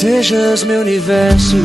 sejas meu universo.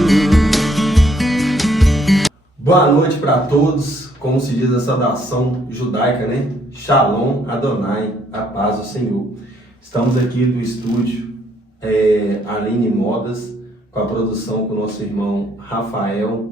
Boa noite para todos, como se diz a saudação judaica, né? Shalom Adonai, a paz do Senhor. Estamos aqui do estúdio Aline Modas, com a produção com o nosso irmão Rafael,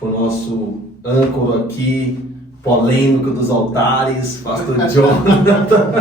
com o nosso âncora aqui, polêmico dos altares, pastor Jonathan,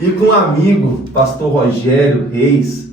e com o amigo, pastor Rogério Reis,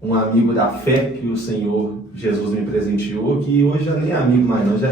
um amigo da fé que o Senhor Jesus me presenteou, que hoje já nem é amigo mais não, já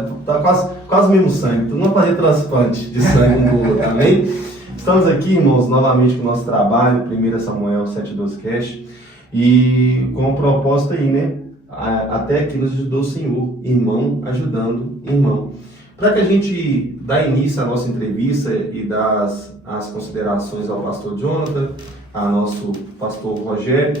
tá quase o mesmo sangue, tu não vai fazer transplante de sangue um do outro, amém? Estamos aqui, irmãos, novamente com o nosso trabalho, 1 Samuel 7:12 Cast, e com o propósito aí, né? Até que nos ajudou o Senhor, irmão ajudando irmão. Para que a gente dê início à nossa entrevista e dar as considerações ao pastor Jonathan, ao nosso pastor Rogério,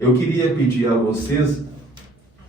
eu queria pedir a vocês,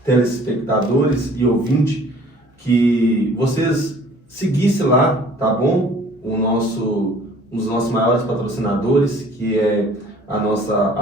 telespectadores e ouvintes, que vocês seguissem lá, tá bom? Um dos nossos maiores patrocinadores, que é a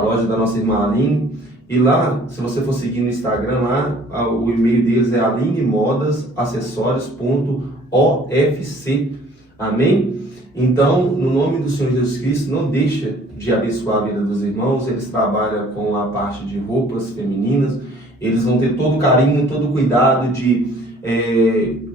loja da nossa irmã Aline. E lá, se você for seguir no Instagram, lá o e-mail deles é alinemodasacessorios.ofc. Amém? Então, no nome do Senhor Jesus Cristo, não deixa de abençoar a vida dos irmãos. Eles trabalham com a parte de roupas femininas. Eles vão ter todo o carinho, todo o cuidado de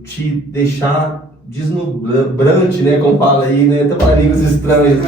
te deixar deslumbrante, né? Como fala aí, né? Trabalhinhos estranhos.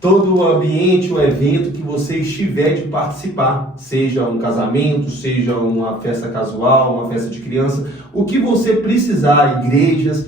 Todo o ambiente, o evento que você estiver de participar, seja um casamento, seja uma festa casual, uma festa de criança, o que você precisar, igrejas,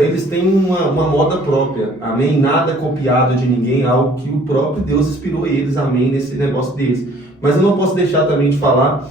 eles têm uma moda própria, amém? Nada copiado de ninguém, algo que o próprio Deus inspirou eles, amém, nesse negócio deles. Mas eu não posso deixar também de falar,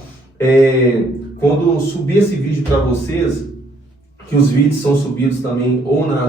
quando subir esse vídeo para vocês, que os vídeos são subidos também ou na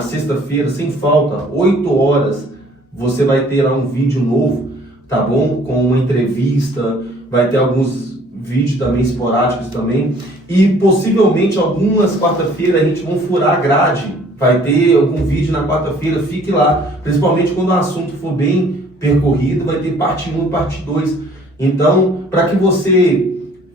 sexta-feira, sem falta, 8 horas, você vai ter lá um vídeo novo, tá bom? Com uma entrevista, vai ter alguns vídeos também esporádicos também. E possivelmente algumas quarta-feira a gente vai furar a grade. Vai ter algum vídeo na quarta-feira, fique lá. Principalmente quando o assunto for bem percorrido, vai ter parte 1 e parte 2. Então, para que você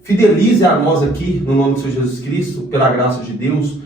fidelize a nós aqui, no nome do Senhor Jesus Cristo, pela graça de Deus,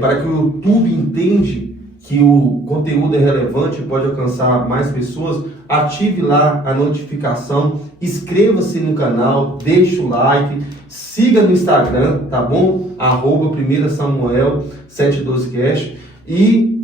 para que o YouTube entenda que o conteúdo é relevante e pode alcançar mais pessoas, ative lá a notificação, inscreva-se no canal, deixe o like, siga no Instagram, tá bom? @1 Samuel 7:12 Cast, e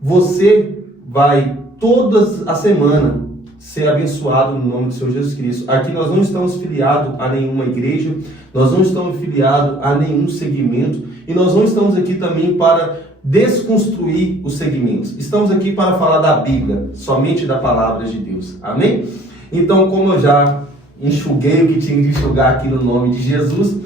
você vai todas as semanas ser abençoado no nome do Senhor Jesus Cristo. Aqui nós não estamos filiados a nenhuma igreja, nós não estamos filiados a nenhum segmento, e nós não estamos aqui também para desconstruir os segmentos. Estamos aqui para falar da Bíblia, somente da palavra de Deus. Amém? Então, como eu já enxuguei o que tinha de enxugar aqui no nome de Jesus,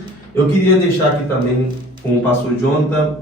eu queria deixar aqui também com o pastor Jonathan,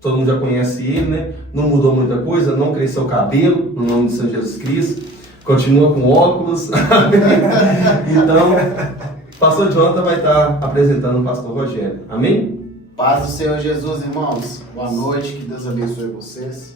todo mundo já conhece ele, né? Não mudou muita coisa, não cresceu o cabelo, no nome de São Jesus Cristo, continua com óculos. Então, o pastor Jonathan vai estar apresentando o pastor Rogério. Amém? Paz do Senhor Jesus, irmãos. Boa noite, que Deus abençoe vocês.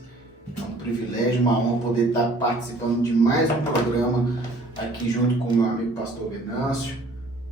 É um privilégio, uma honra poder estar participando de mais um programa aqui junto com o meu amigo pastor Venâncio,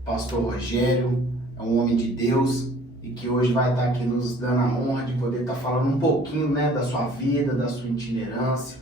pastor Rogério, é um homem de Deus e que hoje vai estar aqui nos dando a honra de poder estar falando um pouquinho, né, da sua vida, da sua itinerância,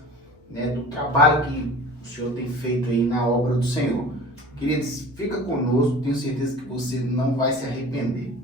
né, do trabalho que o Senhor tem feito aí na obra do Senhor. Queridos, fica conosco, tenho certeza que você não vai se arrepender.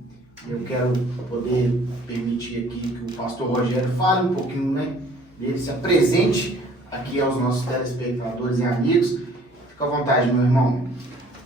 Eu quero poder permitir aqui que o pastor Rogério fale um pouquinho, né, dele, se apresente aqui aos nossos telespectadores e amigos. Fica à vontade, meu irmão.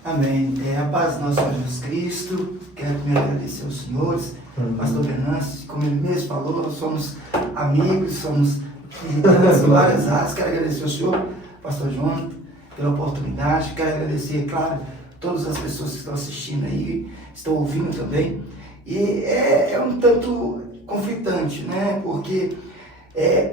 Amém. A paz do nosso Senhor Jesus Cristo. Quero primeiro agradecer aos senhores, pastor Venâncio, como ele mesmo falou, nós somos amigos, somos de várias áreas. Quero agradecer ao senhor, pastor Jonathan, pela oportunidade. Quero agradecer, claro, todas as pessoas que estão assistindo aí, estão ouvindo também. E é um tanto conflitante, né? Porque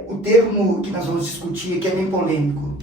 o termo que nós vamos discutir aqui é bem polêmico.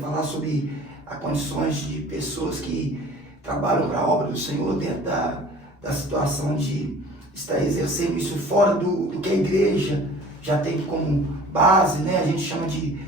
Falar sobre as condições de pessoas que trabalham para a obra do Senhor dentro da situação de estar exercendo isso fora do que a igreja já tem como base, né? A gente chama de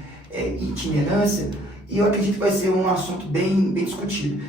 itinerância. e eu acredito que vai ser um assunto bem discutido.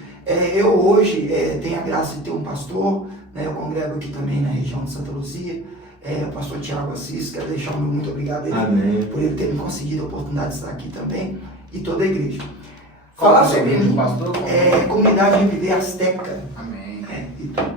Eu hoje tenho a graça de ter um pastor, né, eu congrego aqui também na região de Santa Luzia, o pastor Tiago Assis, quero deixar o meu muito obrigado a ele. Amém. Por ele ter me conseguido a oportunidade de estar aqui também, e toda a igreja. Falar Falar sobre mim, pastor? comunidade de viver Azteca. Amém. E tudo.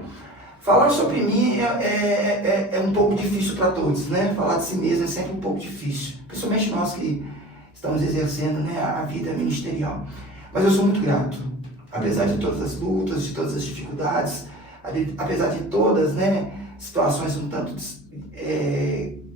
Falar sobre mim é um pouco difícil para todos, né? Falar de si mesmo é sempre um pouco difícil, principalmente nós que estamos exercendo, né, a vida ministerial. Mas eu sou muito grato, apesar de todas as lutas, de todas as dificuldades, apesar de todas, né, situações um tanto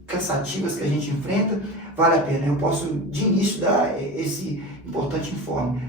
cansativas que a gente enfrenta, vale a pena. Eu posso de início dar esse importante informe.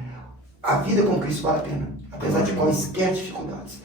A vida com Cristo vale a pena, apesar de quaisquer dificuldades.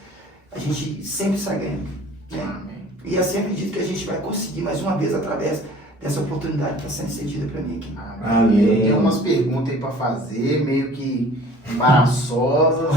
A gente sempre sai ganhando, né? Amém. E assim acredito que a gente vai conseguir mais uma vez através dessa oportunidade que está sendo cedida para mim aqui. Amém. Eu tenho umas perguntas aí para fazer, meio que embaraçosas.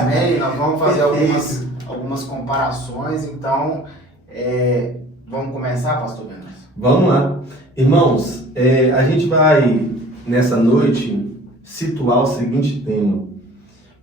Amém? Nós vamos fazer algumas comparações, então vamos começar, pastor Venâncio? Vamos lá. Irmãos, a gente vai, nessa noite, situar o seguinte tema: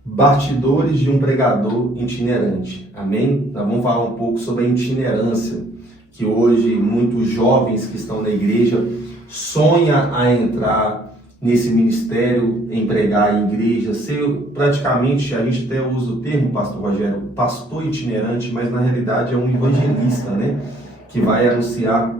bastidores de um pregador itinerante. Amém? Nós vamos falar um pouco sobre a itinerância, que hoje muitos jovens que estão na igreja sonham a entrar nesse ministério, em pregar a igreja, ser praticamente, a gente até usa o termo, pastor Rogério, pastor itinerante, mas na realidade é um evangelista, né? Que vai anunciar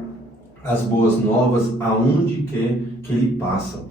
as boas novas aonde quer que ele passa.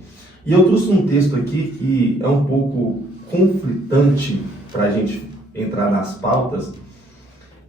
E eu trouxe um texto aqui que é um pouco conflitante para a gente entrar nas pautas,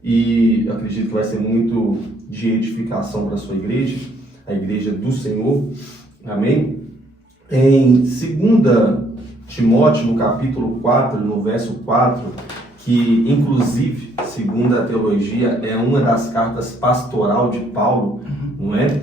e eu acredito que vai ser muito de edificação para a sua igreja, a igreja do Senhor. Amém? Em 2 Timóteo, no capítulo 4, no verso 4, que inclusive, segundo a teologia, é uma das cartas pastoral de Paulo, não é?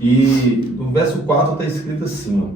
E no verso 4 está escrito assim, ó: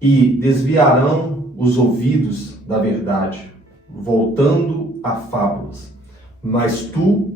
e desviarão os ouvidos da verdade, voltando a fábulas. Mas tu,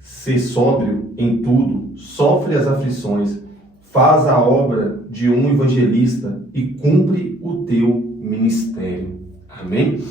sê sóbrio em tudo, sofre as aflições, faz a obra de um evangelista e cumpre o teu ministério. Amém?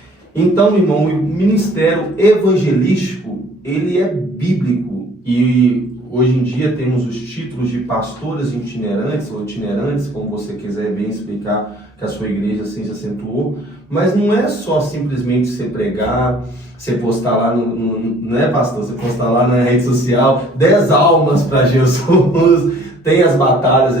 Então, irmão, o ministério evangelístico, ele é bíblico, e hoje em dia temos os títulos de pastores itinerantes, ou itinerantes, como você quiser bem explicar, que a sua igreja assim se acentuou, mas não é só simplesmente você pregar, você postar lá, não é, pastor? Você postar lá na rede social 10 almas para Jesus, tem as batalhas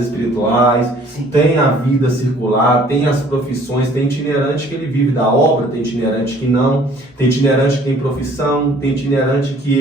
espirituais, Sim. Tem a vida circular, tem as profissões, tem itinerante que ele vive da obra, tem itinerante que não, tem itinerante que tem profissão, tem itinerante que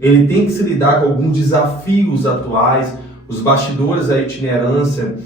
ele tem que se lidar com alguns desafios atuais. Os bastidores da itinerância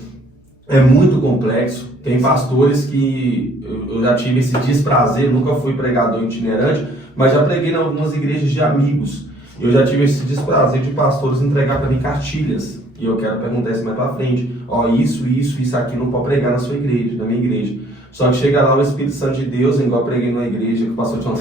é muito complexo. Tem pastores que eu já tive esse desprazer, nunca fui pregador itinerante, mas já preguei em algumas igrejas de amigos. Eu já tive esse desprazer de pastores entregar para mim cartilhas. E eu quero perguntar isso mais para frente. Ó, isso aqui não pode pregar na sua igreja, na minha igreja. Só que chega lá o Espírito Santo de Deus, igual eu preguei numa igreja que o pastor Tião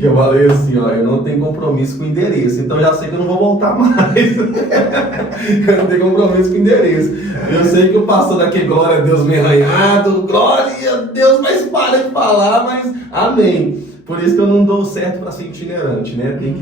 que eu falei assim, ó, eu não tenho compromisso com o endereço, então já sei que eu não vou voltar mais. Eu não tenho compromisso com o endereço. Eu sei que o pastor daqui, glória a Deus, me arranhado, glória a Deus, mas para de falar, mas amém. Por isso que eu não dou certo para ser itinerante, né? Tem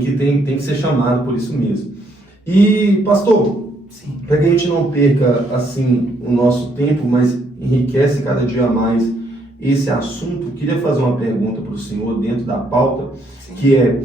que ser chamado por isso mesmo. E, pastor, para que a gente não perca assim o nosso tempo, mas enriquece cada dia mais esse assunto, queria fazer uma pergunta para o senhor dentro da pauta, que é: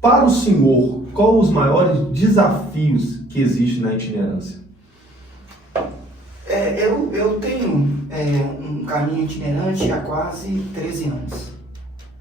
para o senhor, qual os maiores desafios que existem na itinerância? Eu tenho um caminho itinerante há quase 13 anos.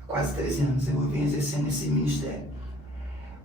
Há quase 13 anos eu venho exercendo esse ministério.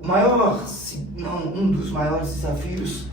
O maior, se não um dos maiores desafios,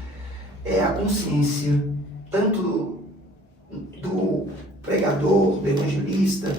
é a consciência, tanto do pregador, do evangelista,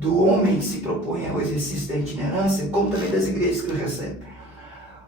do homem que se propõe ao exercício da itinerância, como também das igrejas que o recebem.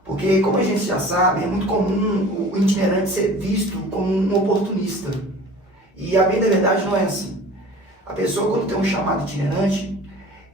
Porque, como a gente já sabe, é muito comum o itinerante ser visto como um oportunista. E a bem da verdade não é assim. A pessoa, quando tem um chamado itinerante,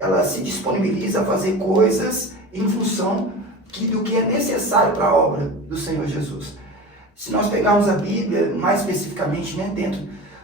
ela se disponibiliza a fazer coisas em função do que é necessário para a obra do Senhor Jesus. Se nós pegarmos a Bíblia, mais especificamente, né, dentro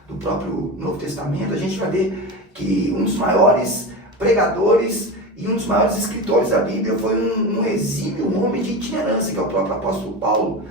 do próprio Novo Testamento, a gente vai ver que um dos maiores pregadores e um dos maiores escritores da Bíblia foi um exímio homem de itinerância, que é o próprio apóstolo Paulo.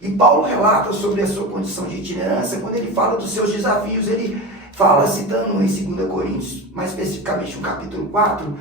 E Paulo relata sobre a sua condição de itinerância quando ele fala dos seus desafios. Ele fala, citando em 2 Coríntios, mais especificamente no capítulo 4,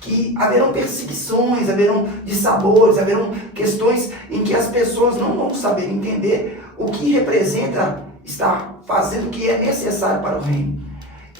que haverão perseguições, haverão dissabores, haverão questões em que as pessoas não vão saber entender o que representa estar fazendo o que é necessário para o reino.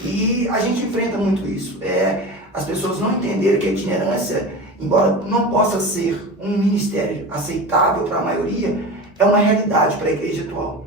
E a gente enfrenta muito isso. As pessoas não entenderem que a itinerância, embora não possa ser um ministério aceitável para a maioria, é uma realidade para a igreja atual.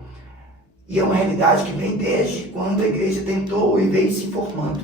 E é uma realidade que vem desde quando a igreja tentou e veio se formando.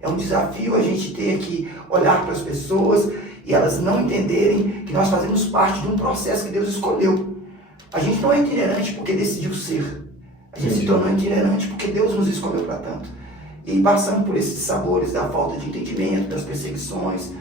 É um desafio a gente ter que olhar para as pessoas e elas não entenderem que nós fazemos parte de um processo que Deus escolheu. A gente não é itinerante porque decidiu ser. A gente se tornou itinerante porque Deus nos escolheu para tanto. E passando por esses sabores da falta de entendimento, das perseguições,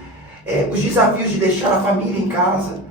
os desafios de deixar a família em casa,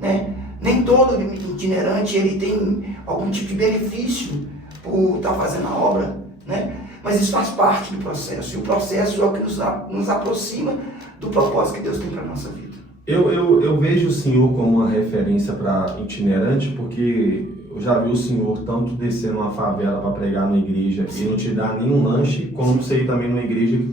né? Nem todo itinerante ele tem algum tipo de benefício por estar fazendo a obra, né? Mas isso faz parte do processo, e o processo é o que nos aproxima do propósito que Deus tem para a nossa vida. Eu vejo o senhor como uma referência para itinerante, porque eu já vi o senhor tanto descer numa favela para pregar numa igreja e não te dar nenhum lanche, como você ir também numa igreja que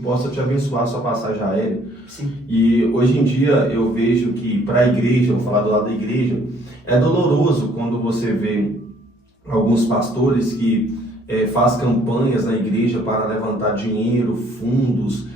possa te abençoar a sua passagem aérea. Sim. E hoje em dia eu vejo que para a igreja, vou falar do lado da igreja, é doloroso quando você vê alguns pastores que faz campanhas na igreja para levantar dinheiro, fundos,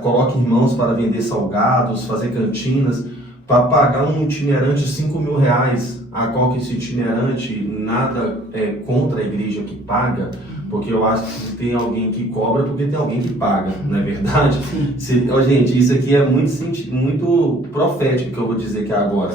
coloca irmãos para vender salgados, fazer cantinas, para pagar um itinerante R$5.000, a qual que esse itinerante nada contra a igreja que paga, porque eu acho que se tem alguém que cobra, porque tem alguém que paga, não é verdade? Gente, isso aqui é muito profético que eu vou dizer aqui agora.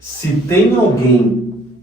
Se tem alguém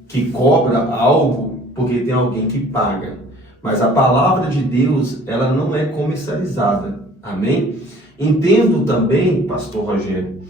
que cobra algo, porque tem alguém que paga. Mas a palavra de Deus, ela não é comercializada. Amém? Entendo também, pastor Rogério,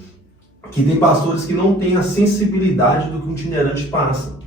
que tem pastores que não têm a sensibilidade do que um itinerante passa.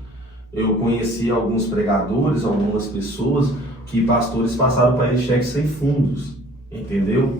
Eu conheci alguns pregadores, algumas pessoas, que pastores passaram para eles cheques sem fundos. Entendeu?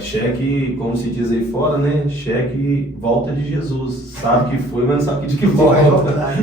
Cheque, como se diz aí fora, né? Cheque volta de Jesus. Sabe que foi, mas não sabe de que volta.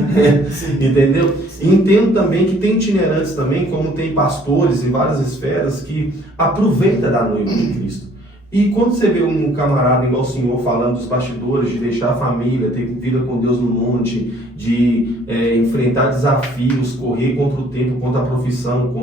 Entendeu? E entendo também que tem itinerantes também, como tem pastores em várias esferas, que aproveita da noiva de Cristo. E quando você vê um camarada igual o senhor falando dos bastidores, de deixar a família, ter vida com Deus no monte, de enfrentar desafios, correr contra o tempo, contra a profissão,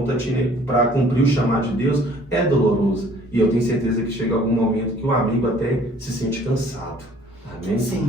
para cumprir o chamado de Deus, é doloroso. E eu tenho certeza que chega algum momento que o amigo até se sente cansado. Amém? Sim.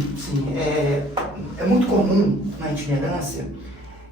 É muito comum na itinerância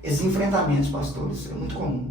esses enfrentamentos, pastores. É muito comum.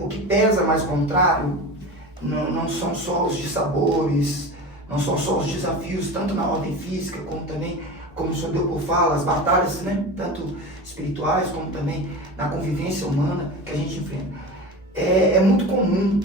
O que pesa mais contrário não são só os dissabores, não são só os desafios, tanto na ordem física, como também, como o senhor deu por fala, as batalhas, né? Tanto espirituais, como também na convivência humana que a gente enfrenta. É muito comum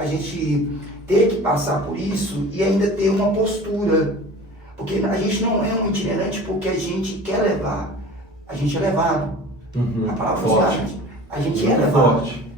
a gente ter que passar por isso e ainda ter uma postura, porque a gente não é um itinerante porque a gente quer levar, a gente é levado. A palavra forte. A gente é levado. Forte.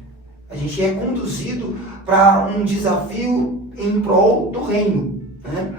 A gente é conduzido para um desafio em prol do reino, né?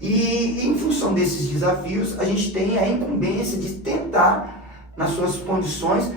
E em função desses desafios, a gente tem a incumbência de tentar, nas suas condições,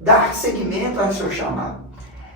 dar seguimento ao seu chamado.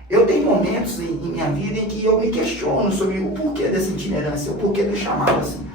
Eu tenho momentos em minha vida em que eu me questiono sobre o porquê dessa itinerância, o porquê do chamado, assim.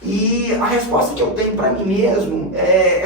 E a resposta que eu tenho para mim mesmo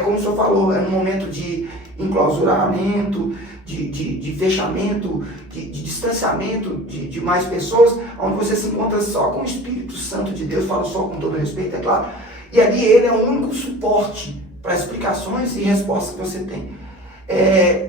como o senhor falou, é um momento de enclausuramento, de fechamento, de distanciamento de mais pessoas, onde você se encontra só com o Espírito Santo de Deus, falo só com todo respeito, é claro, e ali ele é o único suporte para explicações e respostas que você tem.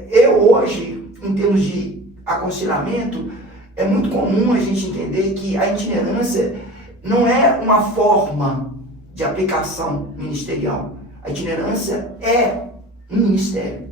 Eu hoje, em termos de aconselhamento, é muito comum a gente entender que a itinerância não é uma forma de aplicação ministerial. A itinerância é um ministério.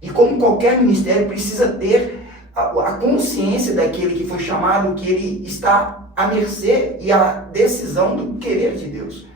E como qualquer ministério, precisa ter a consciência daquele que foi chamado, que ele está à mercê e à decisão do querer de Deus.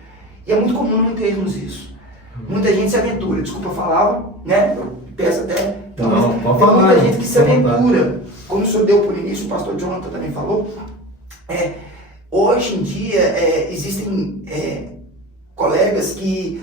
E é muito comum não termos isso. Muita gente se aventura, desculpa falar, né? Eu peço até... Não, tem muita gente que se aventura como o senhor deu por início, o pastor Jonathan também falou, hoje em dia existem colegas que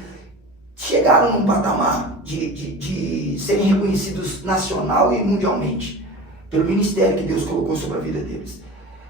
chegaram num patamar de serem reconhecidos nacional e mundialmente pelo ministério que Deus colocou sobre a vida deles.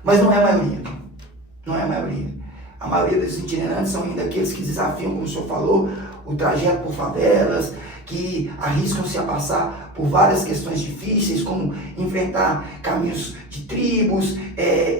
Mas não é a maioria. Não é a maioria. A maioria dos itinerantes são ainda aqueles que desafiam, como o senhor falou, o trajeto por favelas, que arriscam-se a passar por várias questões difíceis, como enfrentar caminhos de tribos,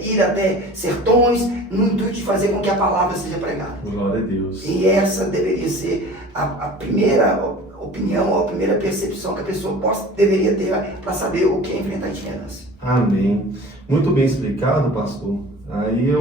ir até sertões, no intuito de fazer com que a palavra seja pregada. Glória a Deus. E essa deveria ser a primeira opinião, ou a primeira percepção que a pessoa deveria ter para saber o que é enfrentar a itinerância. Amém. Muito bem explicado, pastor. Aí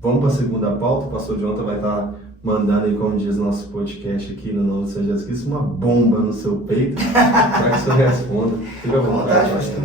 vamos para a segunda pauta. O pastor Jonathan vai estar mandando aí, como diz nosso podcast aqui no nome do Senhor Jesus Cristo, uma bomba no seu peito, para que o senhor responda. Fica à vontade, pastor.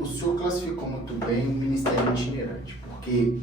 O senhor classificou muito bem o ministério itinerante, porque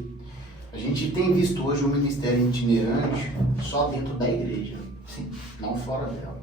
a gente tem visto hoje o ministério itinerante só dentro da igreja, sim, não fora dela.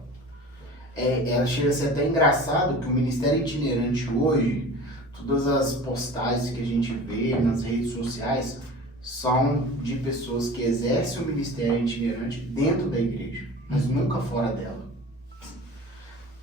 Chega a ser até engraçado que o ministério itinerante hoje, todas as postagens que a gente vê nas redes sociais, são de pessoas que exercem o ministério itinerante dentro da igreja, mas nunca fora dela.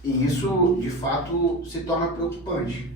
E isso, de fato, se torna preocupante,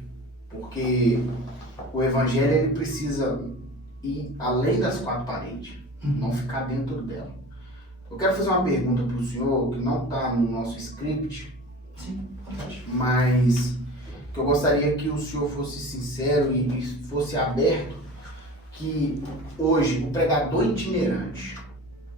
porque o evangelho ele precisa ir além das quatro paredes, não ficar dentro dela. Eu quero fazer uma pergunta para o senhor, que não está no nosso script, sim, mas que eu gostaria que o senhor fosse sincero e fosse aberto, que hoje o pregador itinerante,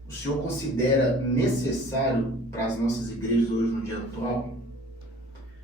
o senhor considera necessário para as nossas igrejas hoje no dia atual?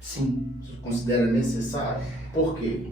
Sim. O senhor considera necessário? Por quê?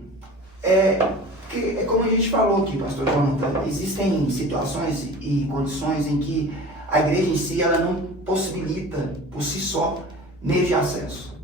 Como a gente falou aqui, pastor Jonathan, existem situações e condições em que a igreja em si ela não possibilita por si só meios de acesso.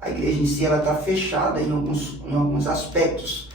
A igreja em si ela está fechada em alguns aspectos.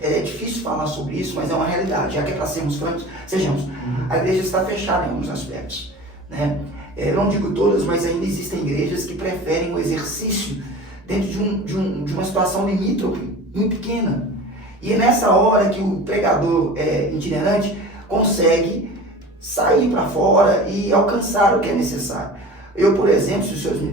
É difícil falar sobre isso, mas é uma realidade. Já que é para sermos francos, sejamos. A igreja está fechada em alguns aspectos, né? Eu não digo todas, mas ainda existem igrejas que preferem o exercício dentro de uma situação limítrofe, muito pequena. E é nessa hora que o pregador itinerante consegue sair para fora e alcançar o que é necessário. Eu, por exemplo, se os senhores me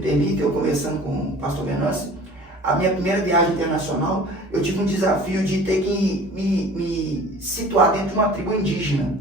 permitem, eu conversando com o pastor Venâncio, a minha primeira viagem internacional, eu tive um desafio de ter que me situar dentro de uma tribo indígena.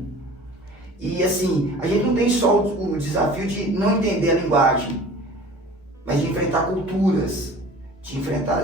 E assim, a gente não tem só o desafio de não entender a linguagem, mas de enfrentar culturas, de enfrentar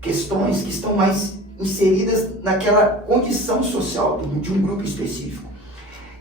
questões que estão mais inseridas naquela condição social de um grupo específico.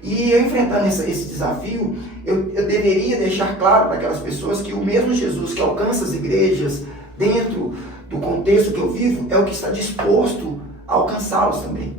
E eu enfrentando esse desafio, eu deveria deixar claro para aquelas pessoas que o mesmo Jesus que alcança as igrejas dentro do contexto que eu vivo, é o que está disposto a alcançá-los também.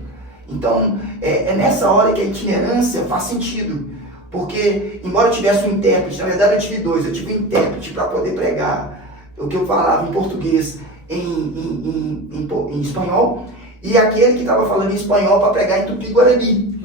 Então, é nessa hora que a itinerância faz sentido, porque, embora eu tivesse um intérprete, na verdade eu tive dois, eu tive um intérprete para poder pregar o que eu falava em português em espanhol, e aquele que estava falando em espanhol para pregar em Tupi-Guarani.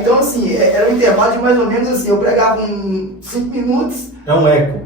Então, assim, era um intervalo de mais ou menos assim, eu pregava 5 minutos. É um eco.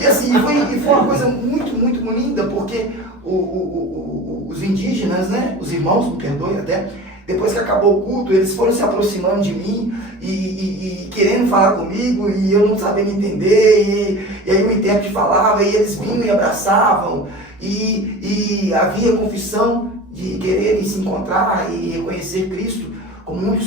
E assim, foi uma coisa muito, muito linda, porque os indígenas, né, os irmãos, me perdoem até, depois que acabou o culto, eles foram se aproximando de mim e querendo falar comigo, e eu não sabia me entender, e aí o intérprete falava, e eles vinham e abraçavam, e havia confissão de quererem se encontrar e reconhecer Cristo como único e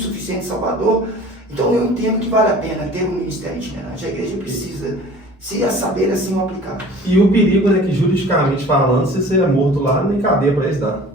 suficiente Salvador. Então eu entendo que vale a pena ter um ministério itinerante. A igreja precisa se saber assim o aplicar. E o perigo é que, juridicamente falando, se você é morto lá, nem cadeia para eles dar.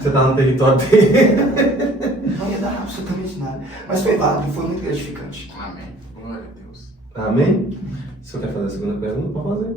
Você está no território dele. Não ia dar absolutamente nada. Mas foi válido, foi muito gratificante. Amém. Glória a Deus. Amém? Se você quer fazer a segunda pergunta, pode fazer.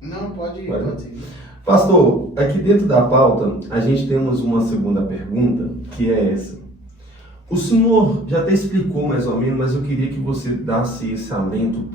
Não, pode ir. Pastor, aqui dentro da pauta, a gente temos uma segunda pergunta, que é essa. O senhor já até explicou mais ou menos, mas eu queria que você desse esse alento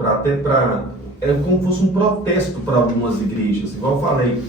é como se fosse um protesto para algumas igrejas, igual eu falei.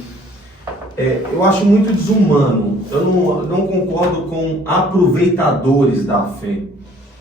Eu acho muito desumano, eu não concordo com aproveitadores da fé,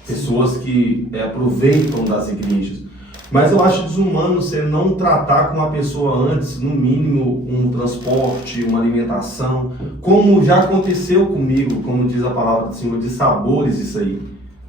pessoas que aproveitam das igrejas, Mas eu acho desumano você não tratar com uma pessoa antes, no mínimo, um transporte, uma alimentação, como já aconteceu comigo, como diz a palavra do Senhor, de sabores isso aí.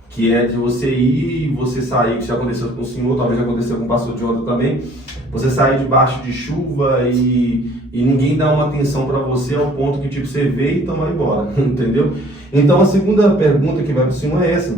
Que é de você ir e você sair, que já aconteceu com o senhor, talvez já aconteceu com o pastor Jonathan também, você sair debaixo de chuva e ninguém dá uma atenção para você ao ponto que tipo, você vê e vai embora, entendeu? Então a segunda pergunta que vai para o senhor é essa.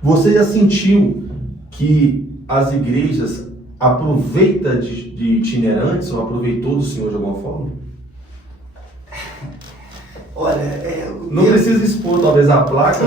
Você já sentiu que as igrejas aproveitam de itinerantes ou aproveitou do senhor de alguma forma? Olha, não precisa expor talvez a placa,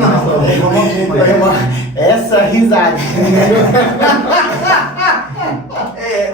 essa risadinha.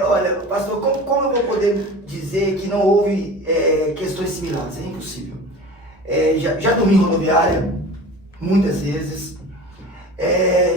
Olha, pastor, como eu vou poder dizer que não houve questões similares? É impossível. Já dormi em rodoviária, muitas vezes.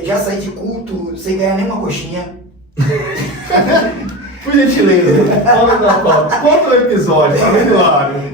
Já saí de culto sem ganhar nenhuma coxinha. Por gentileza, conta o episódio, tá vendo, Lário?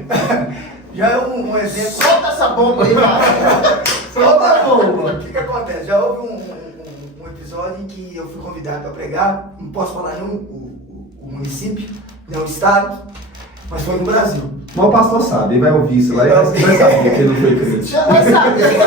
Já é um exemplo. Solta essa bomba aí, cara. Solta a bomba. O que acontece? Já houve um episódio em que eu fui convidado para pregar, não posso falar nem o município, nem o estado, mas foi no Brasil. Mas o pastor sabe, ele vai ouvir isso lá e vai saber que ele não foi crente. Já vai saber. Você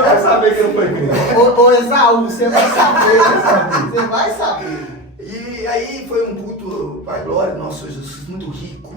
vai saber que ele não foi crente. Ô Esaú, você vai saber. Você vai saber. E aí foi um culto, Pai Glória, nosso Jesus, muito rico.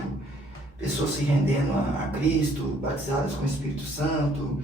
Pessoas se rendendo a Cristo, batizadas com o Espírito Santo.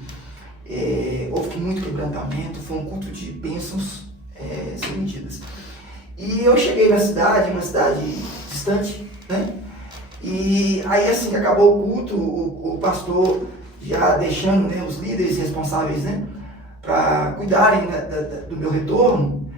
Houve muito quebrantamento, foi um culto de bênçãos sem medidas. E eu cheguei na cidade, uma cidade distante, né? E aí assim que acabou o culto, o pastor já deixando, né, os líderes responsáveis, né, para cuidarem, né, do meu retorno.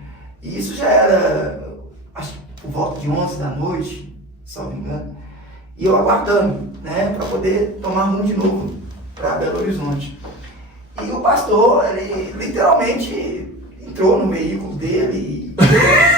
E isso já era, acho que por volta de 11 da noite, se não me engano. E eu aguardando, né, para poder tomar rumo de novo para Belo Horizonte. E o pastor, ele literalmente entrou no veículo dele e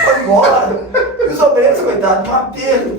foi embora. E os obreiros, coitado, um aperto.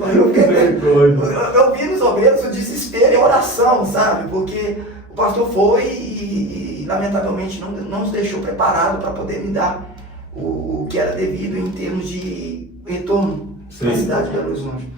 Eu vi nos obreiros o desespero e a oração, sabe? Porque o pastor foi e lamentavelmente não nos deixou preparado para poder me dar o que era devido em termos de retorno à cidade de Belo Horizonte.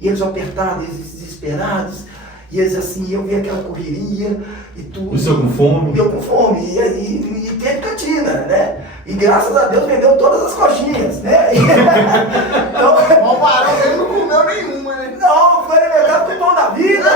E eles apertados, eles desesperados, e eles assim, eu vi aquela correria e tudo. O senhor com fome? Eu com fome, e teve cantina, né? E graças a Deus vendeu todas as coxinhas, né? Então, o varão ele não comeu nenhuma, né? Não, foi alimentado com o pão da vida.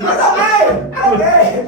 Mas amém.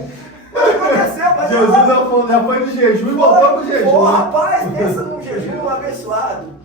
Mas aconteceu, mas Jesus já foi de jejum e voltou pro jejum. Pô, rapaz, pensa num jejum abençoado.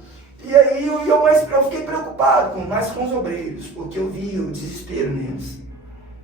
E aí eu fiquei preocupado mais com os obreiros, porque eu vi o desespero neles.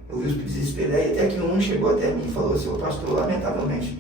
Eu vi o desespero. Aí até que um chegou até mim e falou assim: pastor, lamentavelmente,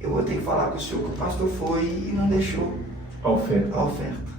eu vou ter que falar com o senhor que o pastor foi e não deixou a oferta.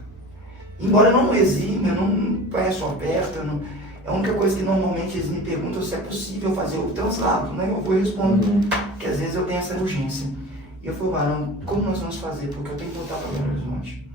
Embora eu não exime, eu não peço oferta, a única coisa que normalmente eles me perguntam se é possível fazer o translado, né? Eu vou e respondo, porque às vezes eu tenho essa urgência. E eu falei: varão, como nós vamos fazer? Porque eu tenho que voltar para Belo Horizonte.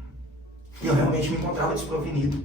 E eu realmente me encontrava desprevenido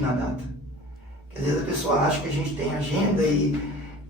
na data. Porque às vezes a pessoa acha que a gente tem agenda e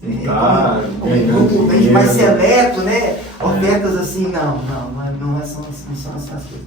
como um grupo bem mais seleto, né? Ofertas assim, não são essas coisas.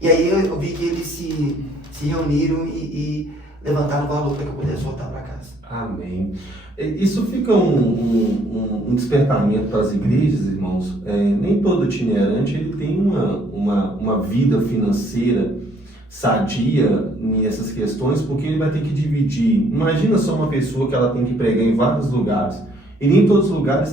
E aí eu vi que eles se reuniram e levantaram o valor para que eu pudesse voltar para casa. Amém. Isso fica um despertamento para as igrejas, irmãos. Nem todo itinerante ele tem uma vida financeira sadia nessas questões, porque ele vai ter que dividir. Imagina só uma pessoa que ela tem que pregar em vários lugares, e nem todos os lugares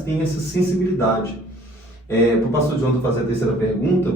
têm essa sensibilidade. Para o pastor Jonathan fazer a terceira pergunta,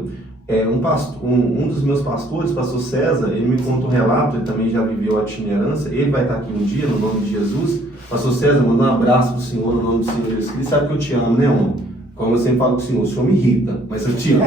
um dos meus pastores, pastor César, ele me conta um relato, ele também já viveu a itinerância, ele vai estar aqui um dia, no nome de Jesus. Pastor César, manda um abraço para o senhor, no nome do Senhor Jesus Cristo. Ele sabe que eu te amo, né, homem? Como eu sempre falo com o senhor me irrita, mas eu te amo.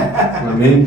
Amém?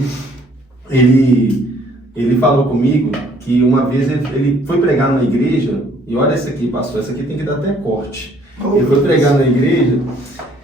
Ele falou comigo que uma vez ele foi pregar numa igreja, e olha essa aqui, pastor, essa aqui tem que dar até corte. Ele foi pregar na igreja,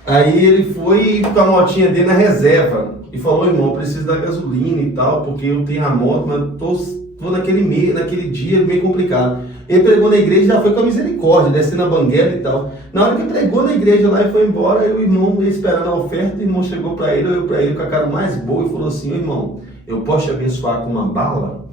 aí ele foi com a motinha dele na reserva, e falou: irmão, eu preciso da gasolina e tal, porque eu tenho a moto, mas tô naquele dia meio complicado. Ele pregou na igreja e já foi com a misericórdia, descendo a banguela e tal. Na hora que pregou na igreja lá e foi embora, o irmão esperando a oferta, o irmão chegou para ele, olhou para ele com a cara mais boa e falou assim: irmão, eu posso te abençoar com uma bala?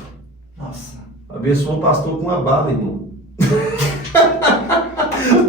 Nossa. Abençoou o pastor com uma bala, irmão.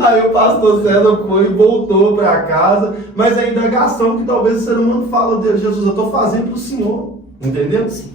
Aí o pastor César foi e voltou para casa, mas a indagação que talvez o ser humano fala, Deus, Jesus, eu estou fazendo para o Senhor, entendeu? Sim.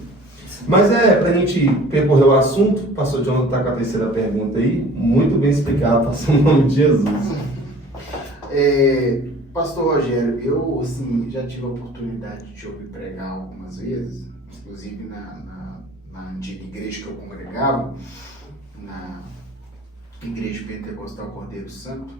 Mas para a gente percorrer o assunto, o pastor Jonathan está com a terceira pergunta aí, muito bem explicado, pastor, em nome de Jesus. Pastor Rogério, eu assim, já tive a oportunidade de te ouvir pregar algumas vezes, inclusive na antiga igreja que eu congregava, na Igreja Pentecostal Cordeiro Santo,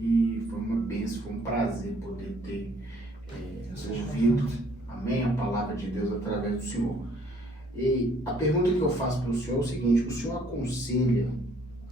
e foi uma bênção, foi um prazer poder ter ouvido, amém, a palavra de Deus através do Senhor. E a pergunta que eu faço para o Senhor é o seguinte: o Senhor aconselha,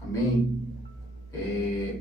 amém,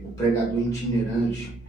o pregador itinerante?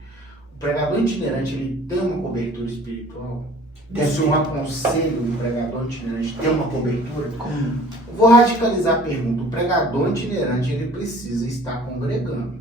O pregador itinerante, ele tem uma cobertura espiritual? O Senhor aconselha o pregador itinerante ter uma cobertura? Como? Vou radicalizar a pergunta. O pregador itinerante, ele precisa estar congregando.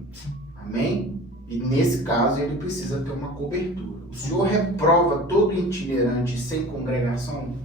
Amém? E nesse caso, ele precisa ter uma cobertura. O Senhor reprova todo itinerante sem congregação?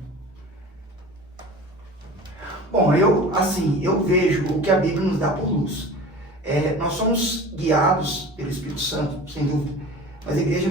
Bom, eu vejo o que a Bíblia nos dá por luz. Nós somos guiados pelo Espírito Santo, sem dúvida. Mas a igreja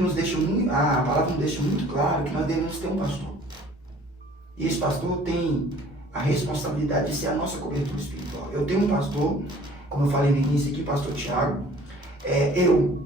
a palavra nos deixa muito claro que nós devemos ter um pastor. E esse pastor tem a responsabilidade de ser a nossa cobertura espiritual. Eu tenho um pastor, como eu falei no início aqui, pastor Tiago. Eu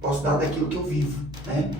posso dar daquilo que eu vivo, né?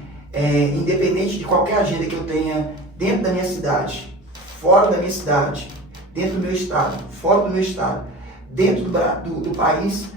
Independente de qualquer agenda que eu tenha dentro da minha cidade, fora da minha cidade, dentro do meu estado, fora do meu estado, dentro do país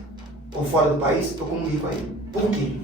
ou fora do país, eu comunico a ele. Por quê?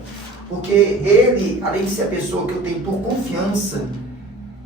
Porque ele, além de ser a pessoa que eu tenho por confiança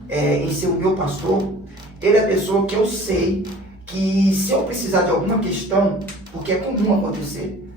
em ser o meu pastor, ele é a pessoa que eu sei que se eu precisar de alguma questão, porque é comum acontecer,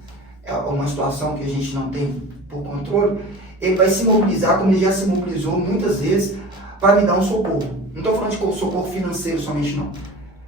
é uma situação que a gente não tem por controle, ele vai se mobilizar, como ele já se mobilizou muitas vezes, para me dar um socorro. Não estou falando de socorro financeiro somente, não.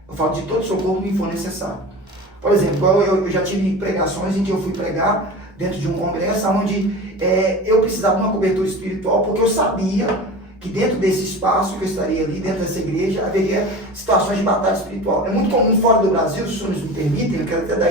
Eu falo de todo socorro que me for necessário. Por exemplo, eu já tive pregações em que eu fui pregar dentro de um congresso onde eu precisava de uma cobertura espiritual, porque eu sabia que dentro desse espaço que eu estaria ali, dentro dessa igreja, haveria situações de batalha espiritual. É muito comum fora do Brasil, se os senhores me permitem, eu quero até dar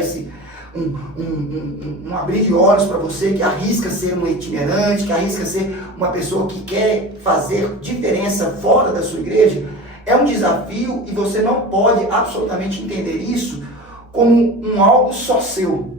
um abrir de olhos para você que arrisca ser um itinerante, que arrisca ser uma pessoa que quer fazer diferença fora da sua igreja. É um desafio e você não pode absolutamente entender isso como algo só seu.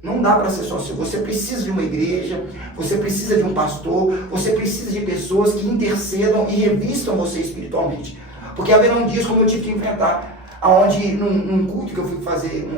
Não dá para ser só seu. Você precisa de uma igreja, você precisa de um pastor, você precisa de pessoas que intercedam e revistam você espiritualmente. Porque haverão dias como eu tive que enfrentar, onde num culto que eu fui fazer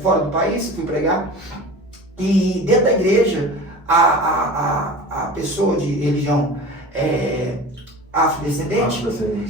fora do país, fui pregar, e dentro da igreja, a pessoa de religião afrodescendente,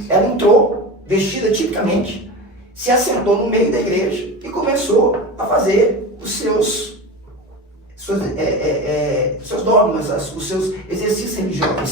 ela entrou vestida tipicamente, se assentou no meio da igreja e começou a fazer os seus dogmas, os seus exercícios religiosos.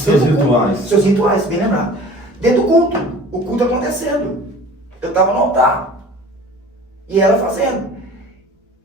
Seus rituais, bem lembrado. Dentro do culto, o culto acontecendo. Eu estava no altar. E ela fazendo.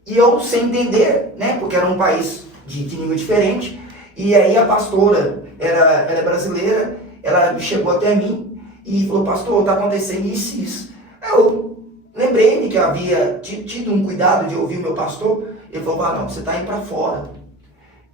E eu sem entender, né? Porque era um país de língua diferente. E aí a pastora, ela é brasileira, ela chegou até mim e falou: pastor, está acontecendo isso e isso. Eu lembrei-me que havia tido um cuidado de ouvir o meu pastor. Ele falou: não, você está indo para fora.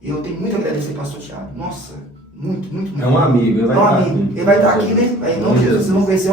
E eu tenho muito a agradecer ao pastor Tiago. Nossa, muito. É um amigo, ele vai estar aqui. Ele vai estar aqui, né? Em nome de Jesus, vocês vão conhecer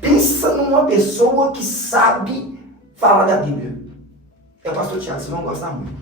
Pensa numa pessoa que sabe falar da Bíblia. É o pastor Tiago, vocês vão gostar muito.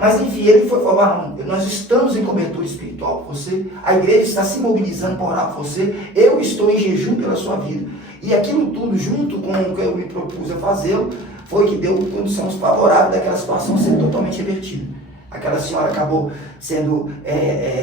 Mas enfim, ele foi falar: não, nós estamos em cobertura espiritual por você, a igreja está se mobilizando para orar por você, eu estou em jejum pela sua vida. E aquilo tudo, junto com o que eu me propus a fazê-lo, foi que deu condições favoráveis daquela situação ser totalmente revertida. Aquela senhora acabou sendo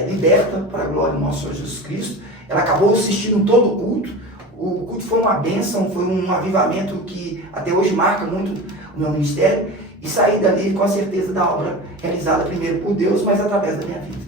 liberta para a glória do nosso Senhor Jesus Cristo. Ela acabou assistindo todo o culto. O culto foi uma bênção, foi um avivamento que até hoje marca muito o meu ministério. E saí dali com a certeza da obra realizada primeiro por Deus, mas através da minha vida.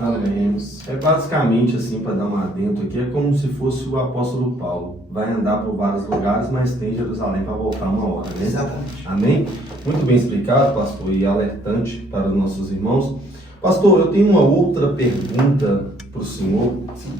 Amém. Basicamente, assim, para dar um adendo aqui, é como se fosse o apóstolo Paulo. Vai andar por vários lugares, mas tem Jerusalém para voltar uma hora, né? Exatamente. Amém? Muito bem explicado, pastor, e alertante para os nossos irmãos. Pastor, eu tenho uma outra pergunta para o senhor. Sim.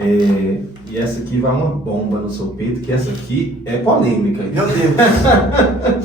E essa aqui vai uma bomba no seu peito, que essa aqui é polêmica. Meu Deus.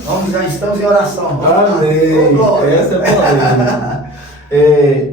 Vamos, já estamos em oração. Vamos lá. Amém. Oh, glória. Essa é polêmica.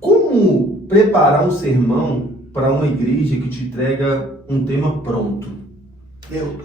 Como preparar um sermão para uma igreja que te entrega um tema pronto?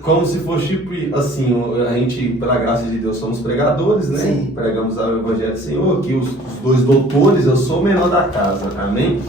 Como se fosse tipo assim, a gente, pela graça de Deus, somos pregadores, né? Sim. Pregamos o Evangelho do Senhor, aqui os dois doutores, eu sou o menor da casa, amém?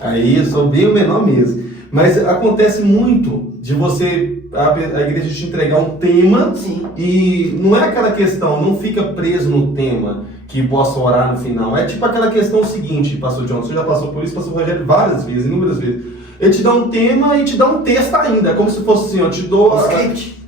Aí eu sou bem o menor mesmo. Mas acontece muito de você, a igreja te entregar um tema. Sim. E não é aquela questão, não fica preso no tema que possa orar no final. É tipo aquela questão seguinte, pastor John, você já passou por isso, pastor Rogério, várias vezes, inúmeras vezes. Ele te dá um tema e te dá um texto ainda. É como se fosse assim, eu te dou... Script.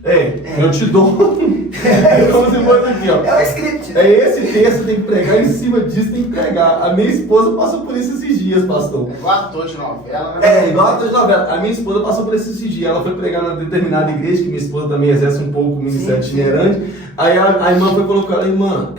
Eu te dou... É como se fosse aqui, ó. É o script. É esse texto, tem que pregar, em cima disso tem que pregar. A minha esposa passou por isso esses dias, pastor. É igual ator de novela, né? Igual ator de novela. A minha esposa passou por esses dias. Ela foi pregar na determinada igreja, que minha esposa também exerce um pouco o ministério itinerante. Aí a irmã foi colocar ela, irmã,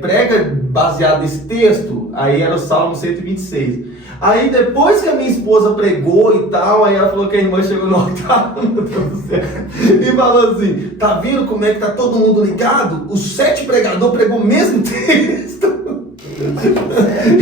prega baseado nesse texto. Aí era o Salmo 126. Aí depois que a minha esposa pregou e tal, aí ela falou que a irmã chegou no altar, meu Deus do céu, e falou assim, tá vendo como é que tá todo mundo ligado? Os 7 pregadores pregou o mesmo texto.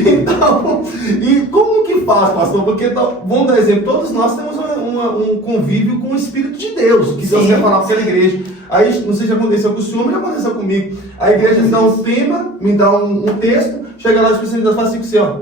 Então, e como que faz, pastor? Porque, vamos dar exemplo, todos nós temos um convívio com o Espírito de Deus, que Deus quer falar para aquela igreja. Aí, não sei se aconteceu com o senhor, mas já aconteceu comigo. A igreja me dá um tema, me dá um texto, chega lá, o Espírito de Deus fala assim, ó,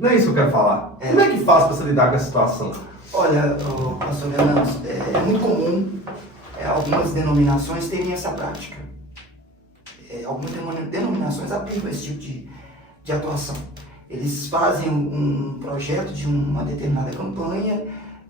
não é isso que eu quero falar. Como é que faz para você lidar com essa situação? Olha, pastor Venâncio, é muito comum algumas denominações terem essa prática. Algumas denominações aplicam esse tipo de atuação. Eles fazem um projeto de uma determinada campanha,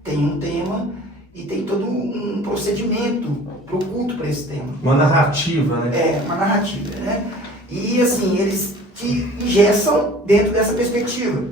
tem um tema e tem todo um procedimento para o culto para esse tema. Uma narrativa, né? Uma narrativa, né? E assim, eles te engessam dentro dessa perspectiva.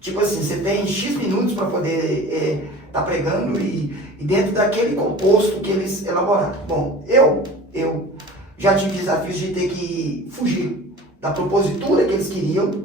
Tipo assim, você tem X minutos para poder tá pregando e dentro daquele composto que eles elaboraram. Bom, eu já tive desafios de ter que fugir da propositura que eles queriam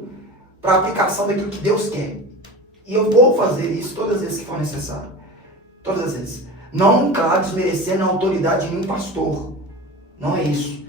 para a aplicação daquilo que Deus quer. E eu vou fazer isso todas as vezes que for necessário. Todas as vezes. Não, claro, desmerecendo a autoridade de nenhum pastor. Não é isso.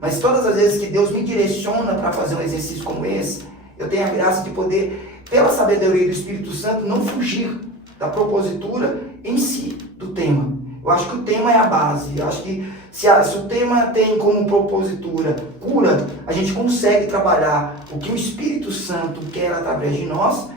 Mas todas as vezes que Deus me direciona para fazer um exercício como esse, eu tenho a graça de poder, pela sabedoria do Espírito Santo, não fugir da propositura em si, do tema. Eu acho que o tema é a base. Eu acho que se o tema tem como propositura cura, a gente consegue trabalhar o que o Espírito Santo quer através de nós,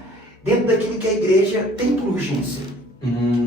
dentro daquilo que a igreja tem por urgência.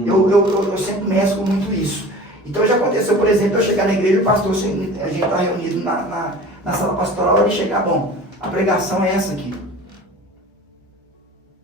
Eu sempre mesclo muito isso. Então já aconteceu, por exemplo, eu chegar na igreja e o pastor, a gente está reunido na sala pastoral, ele chegar, bom, a pregação é essa aqui.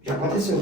Já aconteceu.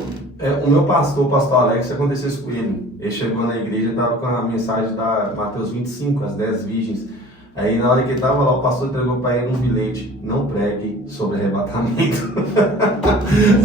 O meu pastor, o pastor Alex, aconteceu isso com ele. Ele chegou na igreja e estava com a mensagem da Mateus 25, as 10 virgens. Aí na hora que ele estava lá, o pastor entregou para ele um bilhete: não pregue sobre arrebatamento.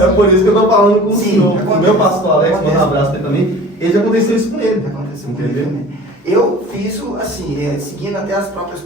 É por isso que eu estou falando com o senhor. O meu pastor Alex, manda um abraço para ele também. Ele já aconteceu isso com ele. Aconteceu com ele também. Eu fiz assim, seguindo até as próprias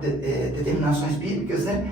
determinações bíblicas, né?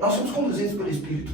Nós somos conduzidos pelo Espírito.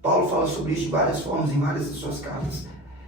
Paulo fala sobre isso de várias formas, em várias de suas cartas.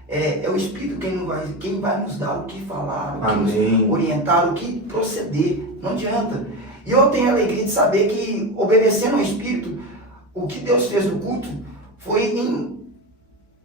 É o Espírito quem vai nos dar o que falar, o que nos orientar, o que proceder. Não adianta. E eu tenho a alegria de saber que, obedecendo ao Espírito, o que Deus fez no culto foi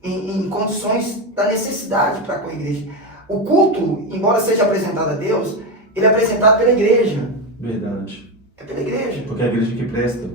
em condições da necessidade para com a igreja. O culto, embora seja apresentado a Deus, ele é apresentado pela igreja. Verdade. É pela igreja. Porque é a igreja que presta.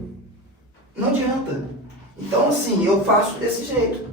Não adianta. Então, assim, eu faço desse jeito.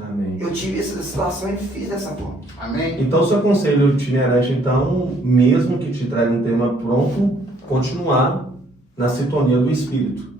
Amém. Eu tive essa situação e fiz dessa forma. Amém? Então, seu conselho itinerante, então, mesmo que te traga um tema pronto, continuar na sintonia do Espírito.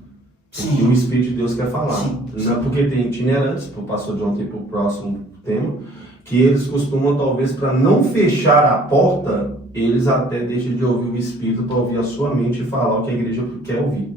Sim. Que o Espírito de Deus quer falar. Sim. Não é porque tem itinerantes, para o pastor John ter para o próximo tema, que eles costumam, talvez, para não fechar a porta, eles até deixam de ouvir o Espírito para ouvir a sua mente e falar o que a igreja quer ouvir.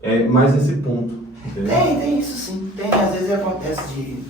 É mais esse ponto. Entendeu? Tem isso sim. Às vezes acontece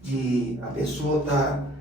de a pessoa estar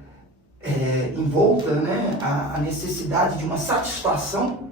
envolta, né, a necessidade de uma satisfação,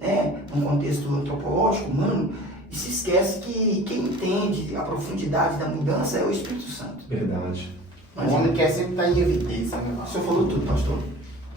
né, num contexto antropológico, humano, e se esquece que quem entende a profundidade da mudança é o Espírito Santo. Verdade. O homem quer sempre estar em evidência, né? O senhor falou tudo, pastor.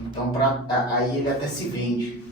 Então, aí ele até se vende.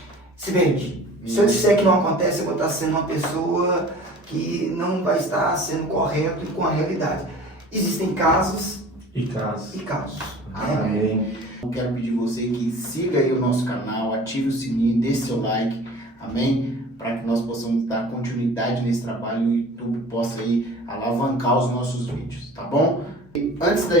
Se vende. Se eu disser que não acontece, eu vou estar sendo uma pessoa que não vai estar sendo correto com a realidade. Existem casos E caso. e casos. Amém. Eu quero pedir você que siga aí o nosso canal, ative o sininho, deixe seu like, amém? Para que nós possamos dar continuidade nesse trabalho e o YouTube possa aí alavancar os nossos vídeos, tá bom? E antes da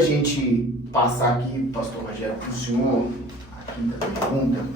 gente passar aqui, pastor Rogério, para o senhor, a quinta pergunta,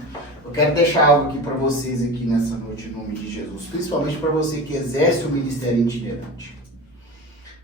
eu quero deixar algo aqui para vocês aqui nessa noite, em nome de Jesus, principalmente para você que exerce o ministério itinerante.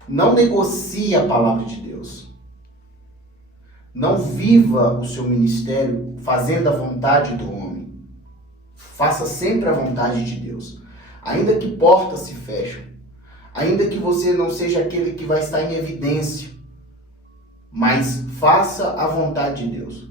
Não negocie a palavra de Deus. Não viva o seu ministério fazendo a vontade do homem. Faça sempre a vontade de Deus. Ainda que portas se fechem, ainda que você não seja aquele que vai estar em evidência, mas faça a vontade de Deus.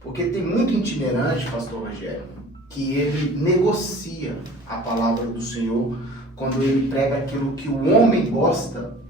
Porque tem muito itinerante, pastor Rogério, que ele negocia a palavra do Senhor quando ele prega aquilo que o homem gosta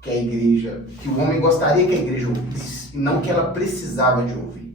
que a igreja, que o homem gostaria que a igreja ouvisse, e não que ela precisava de ouvir.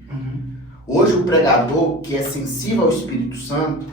Hoje o pregador que é sensível ao Espírito Santo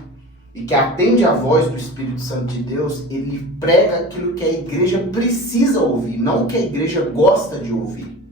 e que atende à voz do Espírito Santo de Deus, ele prega aquilo que a igreja precisa ouvir, não o que a igreja gosta de ouvir.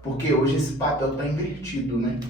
Porque hoje esse papel está invertido, né?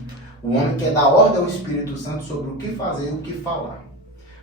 O homem quer dar ordem ao Espírito Santo sobre o que fazer e o que falar.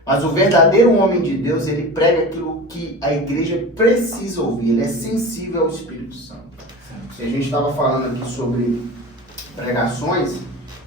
Mas o verdadeiro homem de Deus, ele prega aquilo que a igreja precisa ouvir. Ele é sensível ao Espírito Santo. Se a gente estava falando aqui sobre pregações,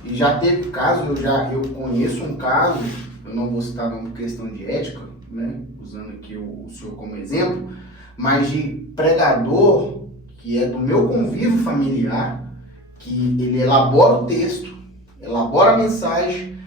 e já teve caso, eu conheço um caso, eu não vou citar uma questão de ética, né, usando aqui o senhor como exemplo, mas de pregador que é do meu convívio familiar, que ele elabora o texto, elabora a mensagem,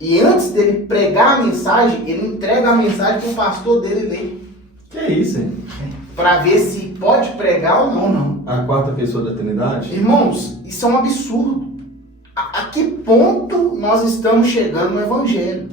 e antes dele pregar a mensagem, ele entrega a mensagem para o pastor dele ler. Que é isso, hein? Para ver se pode pregar ou não. A quarta pessoa da Trindade? Irmãos, isso é um absurdo. A que ponto nós estamos chegando no Evangelho?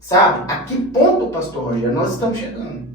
Sabe? A que ponto, pastor Rogério, nós estamos chegando?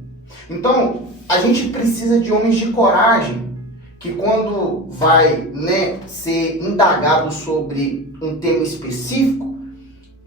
Então, a gente precisa de homens de coragem, que quando vai, né, ser indagado sobre um tema específico,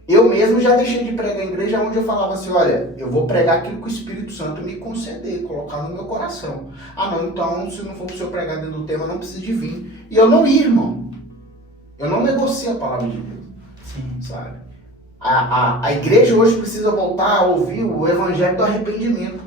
eu mesmo já deixei de pregar em igreja onde eu falava assim, olha, eu vou pregar aquilo que o Espírito Santo me conceder, colocar no meu coração. Ah, não, então, se não for para o senhor pregar dentro do tema, não precisa de vir. E eu não ia, irmão. Eu não negocio a palavra de Deus. Sim. Sabe? A igreja hoje precisa voltar a ouvir o evangelho do arrependimento.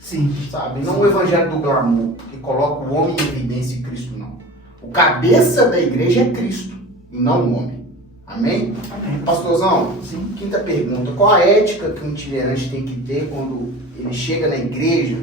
Sim. Sabe? Não o evangelho do glamour, que coloca o homem em evidência e Cristo não. O cabeça da igreja é Cristo, e não o homem. Amém? Amém. Pastorzão, Sim. quinta pergunta. Qual a ética que um itinerante tem que ter quando ele chega na igreja,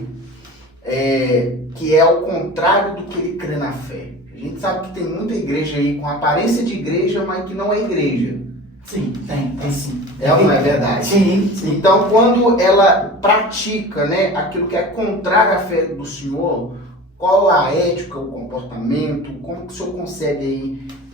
que é ao contrário do que ele crê na fé? A gente sabe que tem muita igreja aí com aparência de igreja, mas que não é igreja. Sim, tem sim. É ou não é verdade? Sim, sim. Então, quando ela pratica, né, aquilo que é contrário à fé do Senhor, qual a ética, o comportamento, como que o Senhor consegue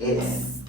aí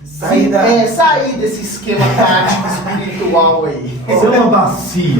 sair desse esquema tático espiritual aí? Isso é uma bacia.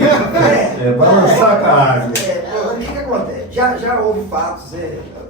Para lançar a água. O que acontece? Já houve fatos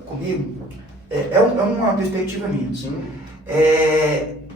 comigo, é uma perspectiva minha, Sim.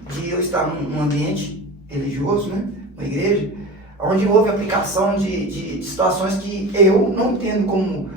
de eu estar num ambiente religioso, né, uma igreja, onde houve aplicação de situações que eu não entendo como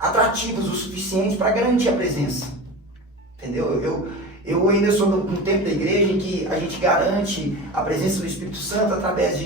atrativas o suficiente para garantir a presença. Entendeu? Eu ainda sou num tempo da igreja em que a gente garante a presença do Espírito Santo através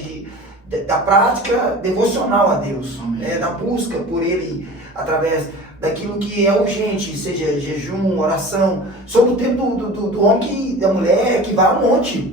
da prática devocional a Deus, da busca por Ele através daquilo que é urgente, seja jejum, oração, sobre o tempo do homem, da mulher que vai ao monte.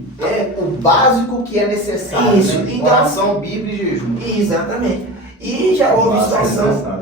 O básico que é necessário. Isso. Né? Então, oração, Bíblia e jejum. Exatamente. E já houve situação.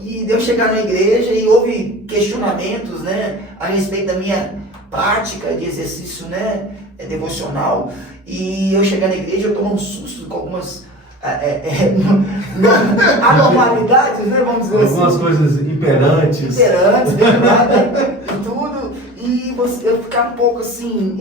E deu chegar na igreja e houve questionamentos, né, a respeito da minha prática de exercício, né, devocional. E eu chegar na igreja, eu tomei um susto com algumas anormalidades, né, vamos dizer assim. Algumas coisas imperantes. Imperantes, verdade, e tudo. E eu ficar um pouco assim,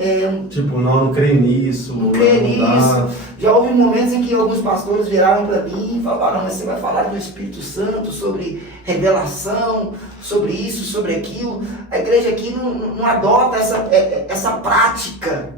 Tipo, não creio nisso. não creio não dá. nisso. Já houve momentos em que alguns pastores viraram para mim e falaram, não, mas você vai falar do Espírito Santo, sobre revelação, sobre isso, sobre aquilo. A igreja aqui não adota essa prática.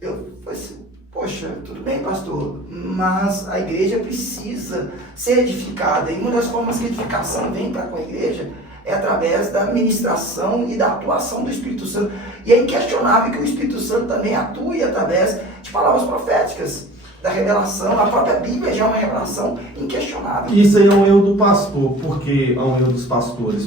Eu falei assim, poxa, tudo bem, pastor, mas a igreja precisa ser edificada. E uma das formas que a edificação vem para com a igreja é através da ministração e da atuação do Espírito Santo. E é inquestionável que o Espírito Santo também atue através de palavras proféticas, da revelação. A própria Bíblia já é uma revelação inquestionável. Isso aí é um erro do pastor, porque é um erro dos pastores,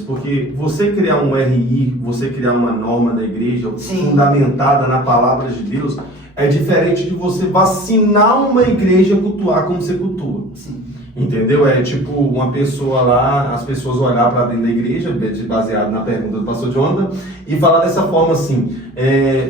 porque você criar um RI, você criar uma norma da igreja Sim. fundamentada na palavra de Deus, é diferente de você vacinar uma igreja a cultuar como você cultua. Sim. Entendeu? É tipo uma pessoa lá, as pessoas olhar para dentro da igreja, baseado na pergunta do pastor Jonathan, e falar dessa forma assim,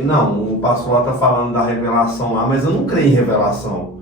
não, o pastor lá está falando da revelação lá, mas eu não creio em revelação.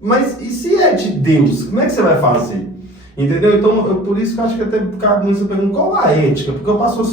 Mas e se é de Deus, como é que você vai fazer? Entendeu? Então, por isso que eu acho que até cabe muito essa pergunta, qual a ética? Porque o pastor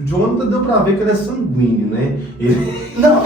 Jonathan deu pra ver que ele é sanguíneo, né? Não,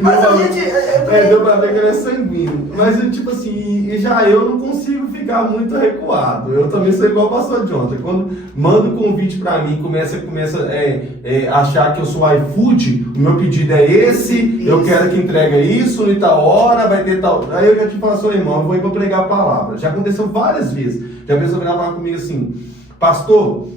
mas a gente... deu pra ver que ele é sanguíneo. Mas, tipo assim, já eu não consigo ficar muito recuado. Eu também sou igual o pastor Jonathan. Quando manda um convite pra mim, começa a achar que eu sou iFood, o meu pedido é esse, eu quero que entregue isso, em tal hora, vai ter tal... Aí eu já te falo, irmão, eu vou ir pra pregar a palavra. Já aconteceu várias vezes. Já a pessoa virava falar comigo assim, pastor...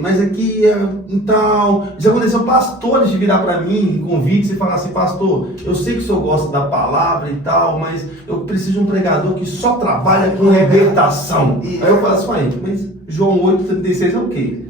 mas aqui então, já aconteceu pastores de virar para mim em convites e falar assim, pastor, eu sei que o senhor gosta da palavra e tal, mas eu preciso de um pregador que só trabalha com libertação. Aí eu falo assim, mas João 8,36 é o quê?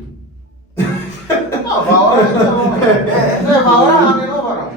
Não, vai orar não. Vai orar, né, não, varão?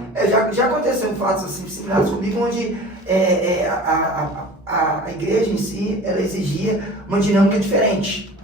Já aconteceu fatos assim similares comigo, onde a igreja em si, ela exigia uma dinâmica diferente,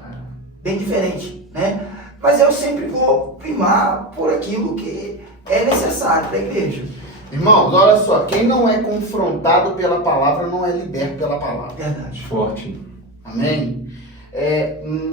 bem diferente, né? Mas eu sempre vou primar por aquilo que é necessário para a igreja. Irmãos, olha só, quem não é confrontado pela palavra não é liberto pela palavra. Verdade. Forte. Amém?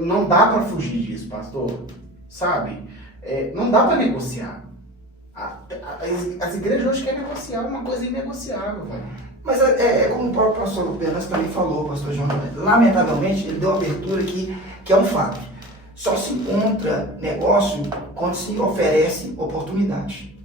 Não dá para fugir disso, pastor. Sabe? Não dá para negociar. As igrejas hoje querem negociar uma coisa inegociável, velho. Mas como o próprio pastor Bernas também falou, pastor João, lamentavelmente ele deu abertura que é um fato. Só se encontra negócio quando se oferece oportunidade.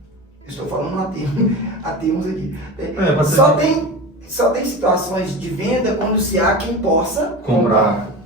Estou falando a termos aqui. Só tem situações de venda quando se há quem possa comprar.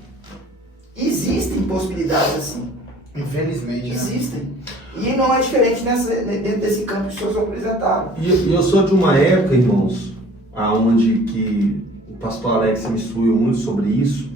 Existem possibilidades assim. Infelizmente, né? Existem. E não é diferente dentro desse campo que os senhores apresentaram. E eu sou de uma época, irmãos, onde que o pastor Alex me instruiu muito sobre isso,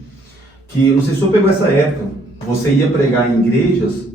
que, não sei se o senhor pegou essa época, você ia pregar em igrejas,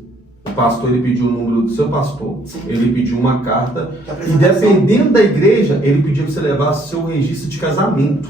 o pastor ele pediu o número do seu pastor, Sim. ele pediu uma carta, e dependendo da igreja, ele pediu que você levasse seu registro de casamento,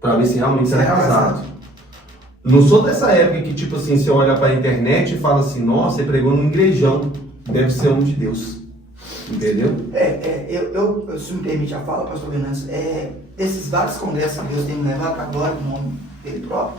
para ver se realmente você era casado. Não sou dessa época que, tipo assim, você olha para a internet e fala assim, nossa, você pregou num igrejão, deve ser homem de Deus. Entendeu? Eu, se me permite a fala, pastor Venâncio, desses vários congressos que Deus tem me levado para a glória do nome dele próprio,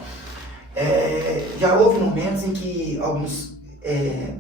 já houve momentos em que alguns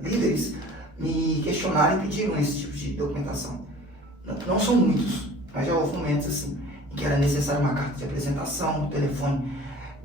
líderes me questionaram e pediram esse tipo de documentação. Não são muitos, mas já houve momentos assim, em que era necessário uma carta de apresentação, o telefone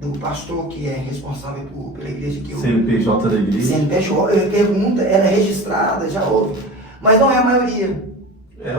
do pastor que é responsável pela igreja que eu... CNPJ da igreja. CNPJ, pergunta, era registrada, já houve. Mas não é a maioria.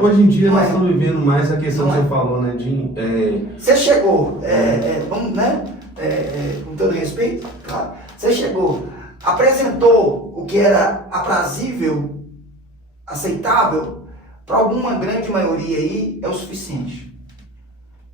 Hoje em dia nós estamos vivendo mais a questão que você falou, né? Você chegou, vamos, né? Com todo respeito, claro. Você chegou, apresentou o que era aprazível, aceitável, para alguma grande maioria aí é o suficiente.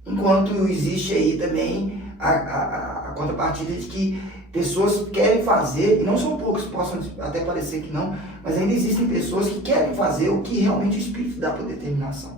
Enquanto existe aí também a contrapartida de que pessoas querem fazer, e não são poucos, possam até parecer que não, mas ainda existem pessoas que querem fazer o que realmente o Espírito dá por determinação.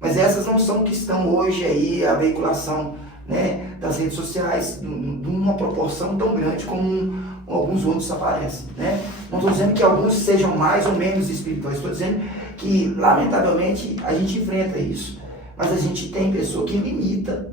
Mas essas não são que estão hoje aí, a veiculação, né, das redes sociais, numa proporção tão grande como alguns outros aparecem, né? Não estou dizendo que alguns sejam mais ou menos espirituais, estou dizendo que, lamentavelmente, a gente enfrenta isso. Mas a gente tem pessoa que limita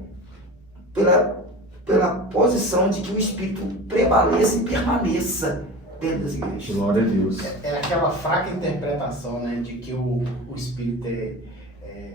pela posição de que o Espírito prevaleça e permaneça dentro das igrejas. Glória a Deus. É aquela fraca interpretação, né, de que o Espírito é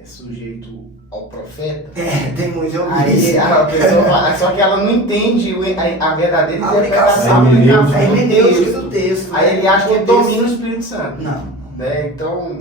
sujeito ao profeta. Tem muito Aí a pessoa fala, só que ela não entende a verdadeira interpretação, A hermenêutica. a hermenêutica do texto. Aí ele acha que ele domina o Espírito Santo. Não. Né? Então,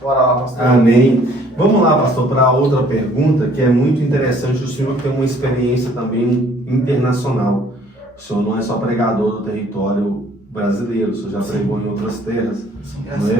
bora lá, pastor. Amém. Vamos lá, pastor, para outra pergunta que é muito interessante. O senhor tem uma experiência também internacional. O senhor não é só pregador do território brasileiro, o senhor já pregou em outras terras. Sim, Não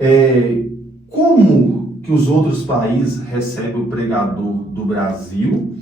é? Como que os outros países recebem o pregador do Brasil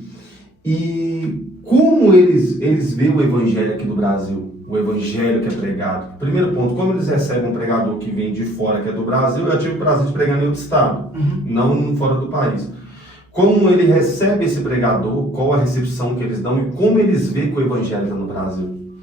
e como eles veem o evangelho aqui do Brasil, o evangelho que é pregado? Primeiro ponto, como eles recebem um pregador que vem de fora, que é do Brasil? Eu tive o prazer de pregar em outro estado, não fora do país. Como ele recebe esse pregador, qual a recepção que eles dão e como eles veem que o evangelho está no Brasil?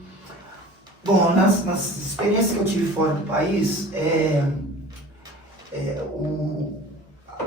Bom, nas experiências que eu tive fora do país,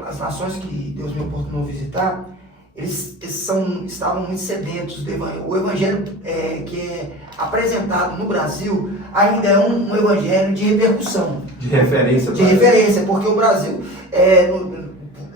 as nações que Deus me oportunou visitar, eles estavam muito sedentos do evangelho. O evangelho que é apresentado no Brasil ainda é um evangelho de repercussão. De referência. De referência, porque o Brasil,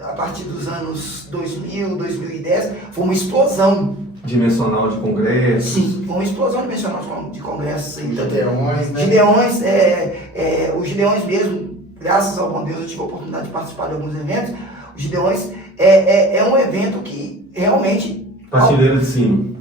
a partir dos anos 2000, 2010, foi uma explosão. Dimensional de congresso. Sim, foi uma explosão dimensional de congressos. Gideões, né? Gideões, os Gideões mesmo, graças ao bom Deus, eu tive a oportunidade de participar de alguns eventos. Os Gideões é um evento que realmente Partilheira de cima.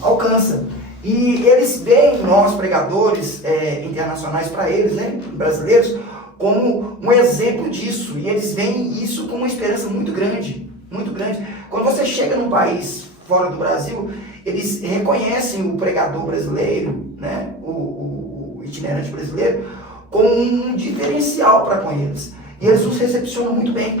alcança. E eles veem nós, pregadores internacionais para eles, né, brasileiros, como um exemplo disso. E eles veem isso com uma esperança muito grande, muito grande. Quando você chega num país fora do Brasil, eles reconhecem o pregador brasileiro, né, o itinerante brasileiro, como um diferencial para com eles. E eles nos recepcionam muito bem,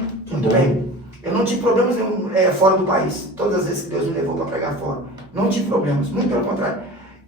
muito bem. Eu não tive problemas nenhum fora do país. Todas as vezes que Deus me levou para pregar fora, não tive problemas. Muito pelo contrário.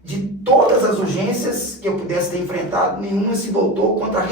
De todas as urgências que eu pudesse ter enfrentado, nenhuma se voltou contra a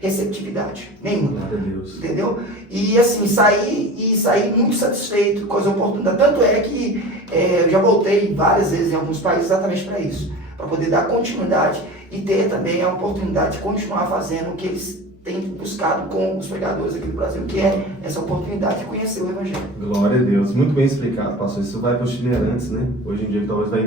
receptividade. Nenhuma. Glória a Deus. Entendeu? E assim, saí muito satisfeito com as oportunidades. Tanto é que eu já voltei várias vezes em alguns países exatamente para isso. Para poder dar continuidade e ter também a oportunidade de continuar fazendo o que eles têm buscado com os pregadores aqui do Brasil, que é essa oportunidade de conhecer o Evangelho. Glória a Deus. Muito bem explicado, pastor. Isso vai para os itinerantes, né? Hoje em dia, que talvez vai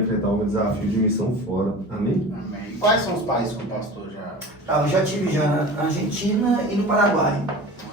enfrentar algum desafio de missão fora. Amém? Amém. Quais são os países que o pastor já... Eu já tive na Argentina e no Paraguai.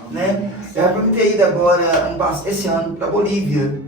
Né? Eu era para me ter ido agora, esse ano, para a Bolívia,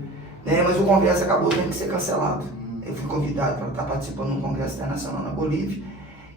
né? Mas o congresso acabou tendo que ser cancelado. Eu fui convidado para estar participando de um congresso internacional na Bolívia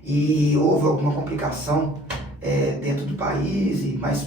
e houve alguma complicação dentro do país, e mais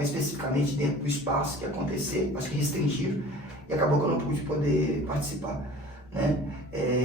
especificamente dentro do espaço que ia acontecer, acho que restringido, e acabou que eu não pude poder participar. Né?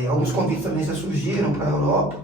Alguns convites também já surgiram para a Europa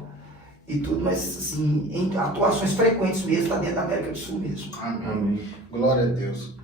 e tudo, mas assim, em atuações frequentes mesmo, está dentro da América do Sul mesmo. Amém. Amém. Glória a Deus.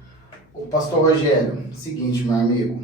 O pastor Rogério, seguinte, meu amigo,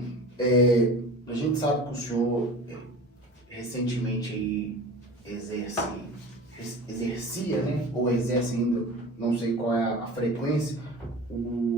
a gente sabe que o senhor recentemente aí exercia, né, ou exerce ainda, não sei qual é a frequência,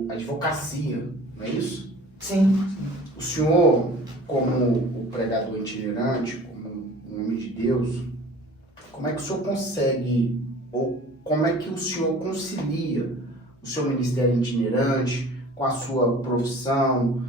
a advocacia, não é isso? Sim. O senhor, como o pregador itinerante, como um homem de Deus, como é que o senhor consegue, ou como é que o senhor concilia o seu ministério itinerante com a sua profissão,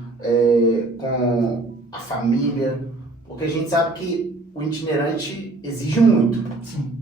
com a família? Porque a gente sabe que o itinerante exige muito. Sim.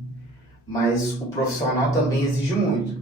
Mas o profissional também exige muito.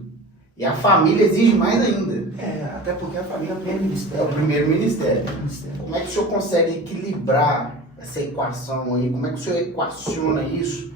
E a família exige mais ainda. Até porque a família é o primeiro ministério. É o primeiro ministério. Ministério. Como é que o senhor consegue equilibrar essa equação aí? Como é que o senhor equaciona isso?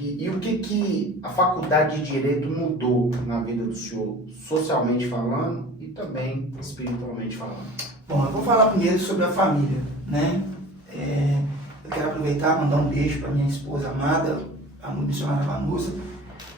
E o que a faculdade de Direito mudou na vida do senhor, socialmente falando e também espiritualmente falando? Bom, eu vou falar primeiro sobre a família, né? Eu quero aproveitar e mandar um beijo para minha esposa amada, a missionária Vanusa,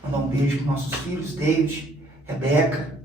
mandar um beijo para nossos filhos, David, Rebeca,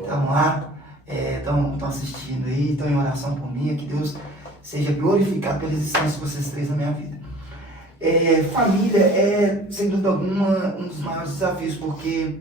estão lá, estão assistindo aí, estão em oração por mim, que Deus seja glorificado pela existência de vocês três na minha vida. Família é, sem dúvida alguma, um dos maiores desafios, porque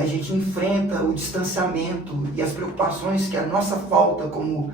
a gente enfrenta o distanciamento e as preocupações que a nossa falta como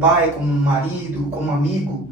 pai, como marido, como amigo,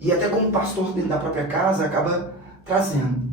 e até como pastor dentro da própria casa, acaba trazendo.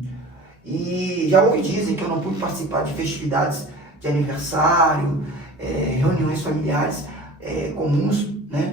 E já ouvi dizem que eu não pude participar de festividades de aniversário, reuniões familiares comuns, né?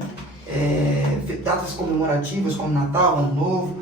Datas comemorativas como Natal, Ano Novo,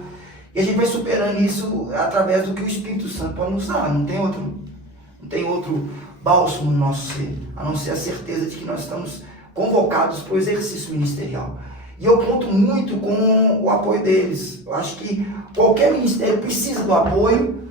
e a gente vai superando isso através do que o Espírito Santo pode nos dar. Não tem outro bálsamo no nosso ser, a não ser a certeza de que nós estamos convocados para o exercício ministerial. E eu conto muito com o apoio deles. Eu acho que qualquer ministério precisa do apoio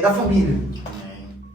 da família.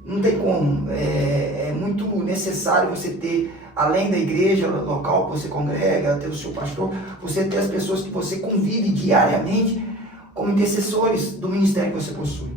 Não tem como. É muito necessário você ter, além da igreja local que você congrega, ter o seu pastor, você ter as pessoas que você convive diariamente como intercessores do ministério que você possui,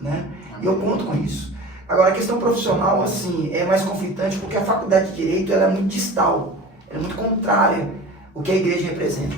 né? E eu conto com isso. Agora, a questão profissional, assim, é mais conflitante porque a faculdade de Direito ela é muito distal, ela é muito contrária ao que a igreja representa,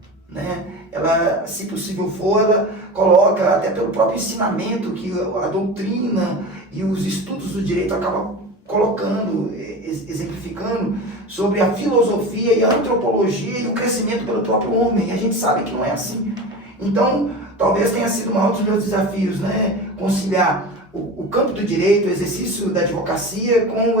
né? Ela, se possível for, ela coloca, até pelo próprio ensinamento que a doutrina e os estudos do direito acabam colocando, exemplificando sobre a filosofia e a antropologia e o crescimento pelo próprio homem. E a gente sabe que não é assim. Então, talvez tenha sido um dos meus desafios, né? Conciliar o campo do direito, o exercício da advocacia com o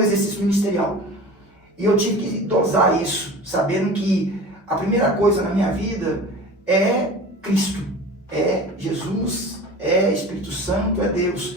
exercício ministerial. E eu tive que dosar isso, sabendo que a primeira coisa na minha vida é Cristo, é Jesus, é Espírito Santo, é Deus.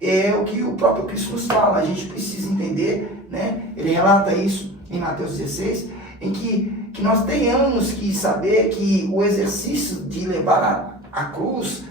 É o que o próprio Cristo nos fala. A gente precisa entender, né? Ele relata isso em Mateus 16, em que nós tenhamos que saber que o exercício de levar a cruz,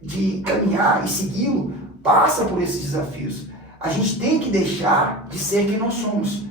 de caminhar e segui-lo, passa por esses desafios. A gente tem que deixar de ser quem nós somos,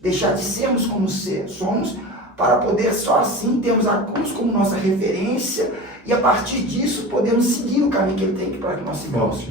deixar de sermos como somos, para poder só assim termos a cruz como nossa referência e a partir disso podemos seguir o caminho que ele tem para que nós sigamos.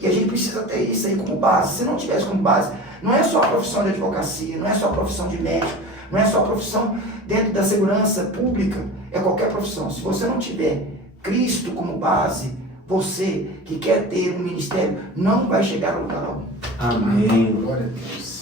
E a gente precisa ter isso aí como base. Se não tivesse como base, não é só a profissão de advocacia, não é só a profissão de médico, não é só a profissão dentro da segurança pública, é qualquer profissão. Se você não tiver Cristo como base, você que quer ter um ministério não vai chegar a lugar algum. Amém. Glória a Deus.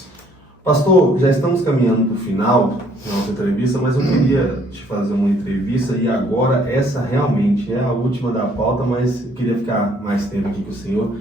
Pastor, já estamos caminhando para o final da nossa entrevista, mas eu queria te fazer uma entrevista e agora essa realmente é a última da pauta, mas eu queria ficar mais tempo aqui com o senhor.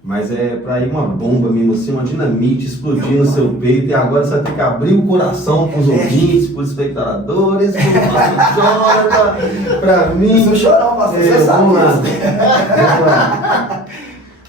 Mas é para ir uma bomba mesmo, assim, uma dinamite explodir no seu peito e agora você vai ter que abrir o coração para os ouvintes, para os espectadores, para o pastor Jonathan, para mim. Eu sou chorão, pastor, você sabe. Vamos lá.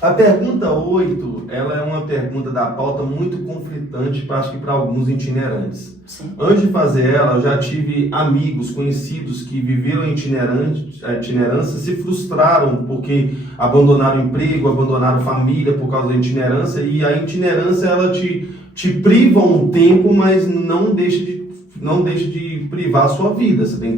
A pergunta 8, ela é uma pergunta da pauta muito conflitante, acho que para alguns itinerantes. Sim. Antes de fazer ela, eu já tive amigos, conhecidos que viveram a itinerância, se frustraram porque abandonaram emprego, abandonaram família por causa da itinerância, e a itinerância ela te priva um tempo, mas não deixa de privar a sua vida. Você tem que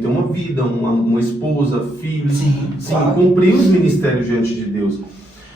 ter uma vida, uma esposa, filhos, Sim, claro. cumprir os ministérios diante de Deus.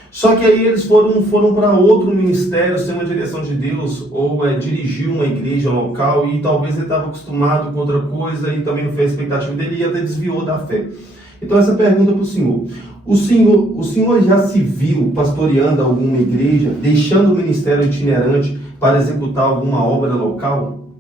Só que aí eles foram para outro ministério, sem uma direção de Deus, ou dirigir uma igreja local, e talvez ele estava acostumado com outra coisa e também não fez a expectativa dele e até desviou da fé. Então essa pergunta para o senhor. O senhor já se viu pastoreando alguma igreja, deixando o ministério itinerante para executar alguma obra local?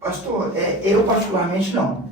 Pastor, eu particularmente não.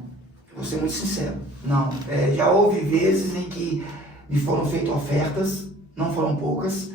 Vou ser muito sincero. Não. Já houve vezes em que me foram feitas ofertas, não foram poucas.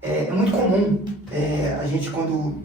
É muito comum a gente, quando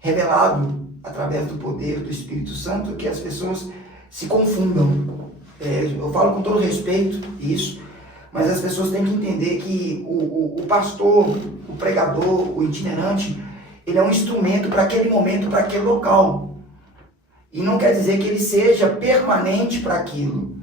revelado através do poder do Espírito Santo, que as pessoas se confundam. Eu falo com todo respeito isso, mas as pessoas têm que entender que o pastor, o pregador, o itinerante, ele é um instrumento para aquele momento, para aquele local. E não quer dizer que ele seja permanente para aquilo.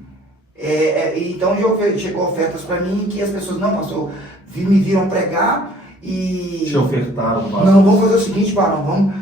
Então chegou ofertas para mim que as pessoas, não, pastor, me viram pregar e... Te ofertaram, pastor. Não, vamos fazer o seguinte, varão, vamos...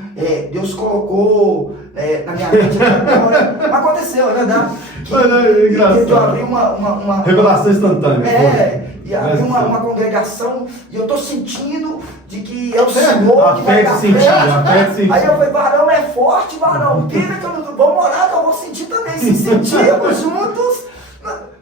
Deus colocou na minha mente agora, aconteceu, é verdade. Que eu abri uma revelação instantânea. E abri uma congregação e eu tô sentindo de que é o Senhor que vai dar festa. Aí eu falei, varão é forte, varão, pena que eu não vou orar, que eu vou sentir também. Se sentirmos juntos,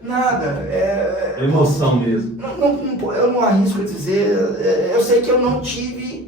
nada. Emoção mesmo. Eu não arrisco a dizer, eu sei que eu não tive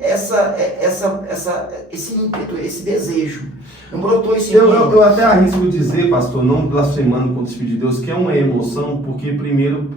esse ímpeto, esse desejo. Não brotou isso em Eu mim. até arrisco dizer, pastor, não blasfemando contra o Espírito de Deus, que é uma emoção, porque primeiro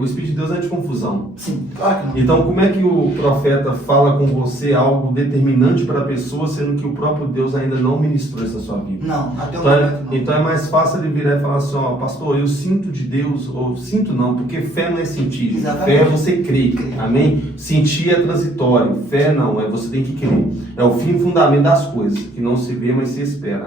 o Espírito de Deus é de confusão. Sim, claro que não. Então, como é que o profeta fala com você algo determinante para a pessoa, sendo que o próprio Deus ainda não ministrou essa sua vida? Não, até o momento não. Então é mais fácil ele virar e falar assim, ó, pastor, eu sinto de Deus, ou sinto não, porque fé não é sentir. Exatamente. Fé é você crer, amém? Sentir é transitório, fé não, é você tem que crer. É o fim e fundamento das coisas, que não se vê, mas se espera,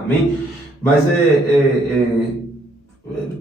amém? Mas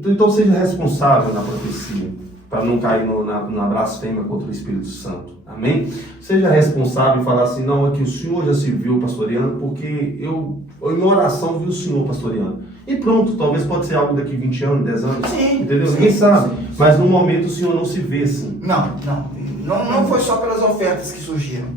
então seja responsável na profecia, para não cair na blasfêmia contra o Espírito Santo, amém? Seja responsável e falar assim, não, é que o Senhor já se viu pastoreando, porque eu em oração vi o Senhor pastoreando. E pronto, talvez pode ser algo daqui 20 anos, 10 anos, Sim, entendeu? sim, Ninguém sabe, sim. mas no momento o Senhor não se vê assim. Não foi só pelas ofertas que surgiram.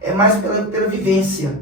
É mais pela vivência.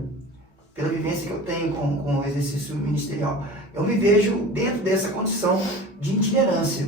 Pela vivência que eu tenho com o exercício ministerial. Eu me vejo dentro dessa condição de itinerância.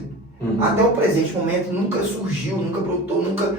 Até o presente momento nunca surgiu, nunca brotou, nunca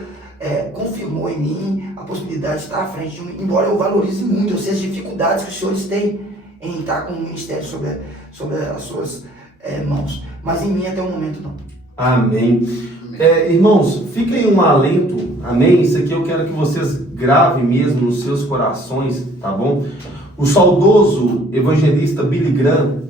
confirmou em mim a possibilidade de estar à frente de um, embora eu valorize muito, eu sei as dificuldades que os senhores têm em estar com o ministério sobre as suas mãos. Mas em mim até o momento não. Amém. Irmãos, fica aí um alento, amém? Isso aqui eu quero que vocês gravem mesmo nos seus corações, tá bom? O saudoso evangelista Billy Graham,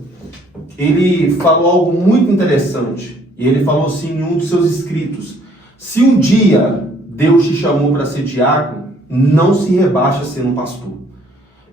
ele falou algo muito interessante. E ele falou assim em um dos seus escritos: se um dia Deus te chamou para ser diácono, não se rebaixa sendo pastor.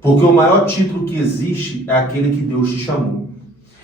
Porque o maior título que existe é aquele que Deus te chamou.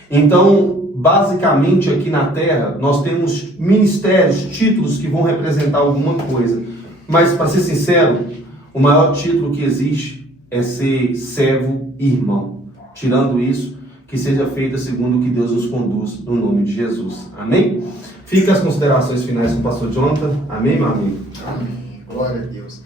Então, basicamente aqui na Terra, nós temos ministérios, títulos que vão representar alguma coisa. Mas, para ser sincero, o maior título que existe é ser servo e irmão. Tirando isso, que seja feita segundo o que Deus nos conduz, no nome de Jesus. Amém? Fica as considerações finais com o pastor Jonathan. Amém, meu amigo? Amém. Glória a Deus.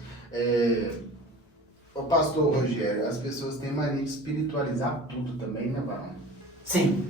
O pastor Rogério, as pessoas têm mania de espiritualizar tudo também, né, Barão? Sim.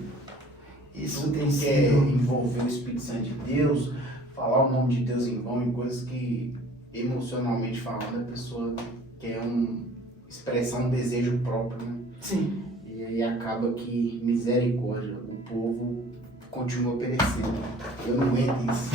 Isso Tudo tem que quer sido... envolver o Espírito Santo de Deus, falar o nome de Deus em vão, em coisas que, emocionalmente falando, a pessoa quer expressar um desejo próprio, né? Sim. E aí acaba que, misericórdia, o povo continua perecendo. Eu não aguento isso.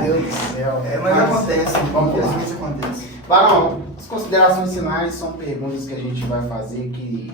Meu Deus do céu. Mas acontece, Vamos lá. infelizmente acontece. Barão, as considerações finais são perguntas que a gente vai fazer que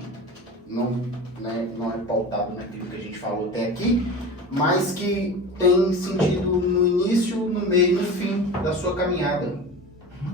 não é pautado naquilo que a gente falou até aqui, mas que tem sentido no início, no meio e no fim da sua caminhada.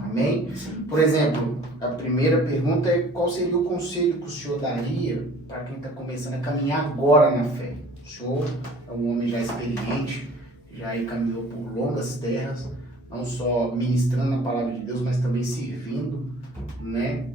Amém? Por exemplo, a primeira pergunta é: qual seria o conselho que o senhor daria para quem está começando a caminhar agora na fé? O senhor é um homem já experiente, já caminhou por longas terras, não só ministrando a palavra de Deus, mas também servindo, né?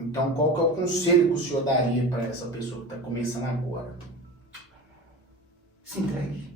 Então, qual que é o conselho que o senhor daria para essa pessoa que está começando agora? Se entregue.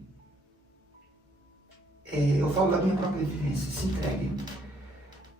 Eu falo da minha própria vivência, se entregue.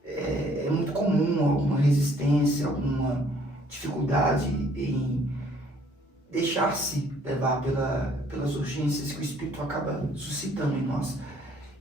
É muito comum alguma resistência, alguma dificuldade em deixar-se levar pelas urgências que o Espírito acaba suscitando em nós.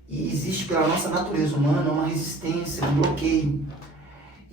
E existe pela nossa natureza humana uma resistência, um bloqueio.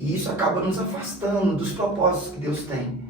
E isso acaba nos afastando dos propósitos que Deus tem.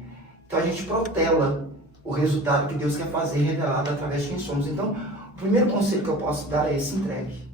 Então a gente protela o resultado que Deus quer fazer revelado através de quem somos. Então, o primeiro conselho que eu posso dar é: se entregue.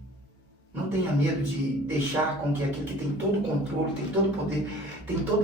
Não tenha medo de deixar com que aquilo que tem todo o controle, tem todo o poder, tem todo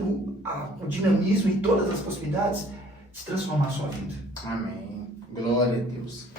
o dinamismo e todas as possibilidades de transformar a sua vida. Amém. Glória a Deus.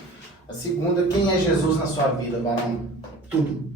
A segunda: quem é Jesus na sua vida, Barão? Tudo.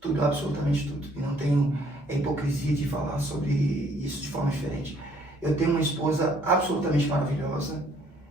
Tudo, absolutamente tudo. E não tenho hipocrisia de falar sobre isso de forma diferente. Eu tenho uma esposa absolutamente maravilhosa,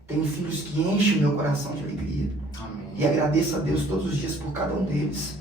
tenho filhos que enchem o meu coração de alegria. Amém. E agradeço a Deus todos os dias por cada um deles.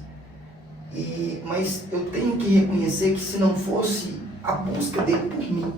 Mas eu tenho que reconhecer que se não fosse a busca dele por mim,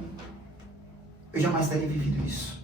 eu jamais teria vivido isso.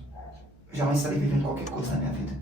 Eu jamais estaria vivendo qualquer coisa na minha vida.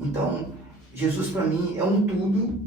Então, Jesus para mim é um tudo,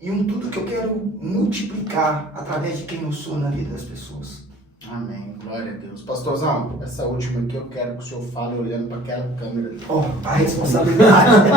e um tudo que eu quero multiplicar através de quem eu sou na vida das pessoas. Amém. Glória a Deus. Pastorzão, essa última aqui eu quero que o senhor fale olhando para aquela câmera ali. A responsabilidade.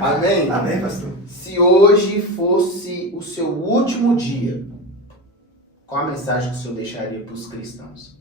Amém? Amém, pastor. Se Se hoje fosse o seu último dia, qual a mensagem que o senhor deixaria para os cristãos?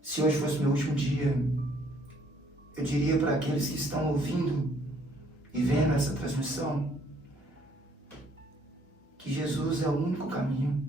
Se hoje fosse meu último dia, eu diria para aqueles que estão ouvindo e vendo essa transmissão que Jesus é o único caminho,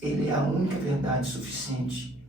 Ele é a única verdade suficiente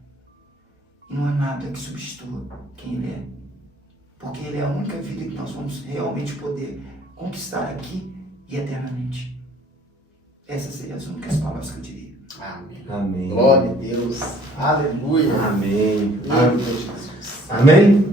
e não há nada que substitua quem Ele é, porque Ele é a única vida que nós vamos realmente poder conquistar aqui e eternamente. Essas seriam as únicas palavras que eu diria. Amém. Amém. Glória a Deus. Aleluia. Amém. Glória a Jesus. Amém?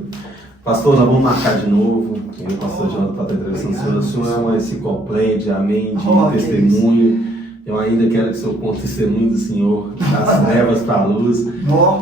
Pastor, nós vamos marcar de novo. Eu e o pastor Jonathan está entrevistando o senhor. O senhor é uma enciclopédia, amém, de testemunho. Eu ainda quero que o senhor conte testemunho do Senhor, das trevas para a luz.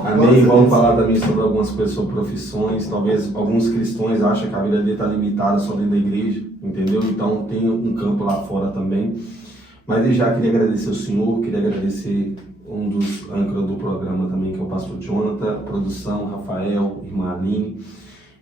Amém? Vamos falar também sobre algumas coisas, sobre profissões. Talvez alguns cristãos acham que a vida dele está limitada só dentro da igreja, entendeu? Então tem um campo lá fora também. Mas desde já queria agradecer ao senhor, queria agradecer um dos âncoras do programa também, que é o pastor Jonathan, produção, Rafael, irmã Aline.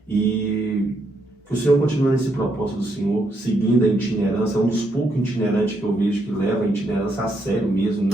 E que o Senhor continue nesse propósito do Senhor, seguindo a itinerância, é um dos poucos itinerantes que eu vejo que leva a itinerância a sério mesmo,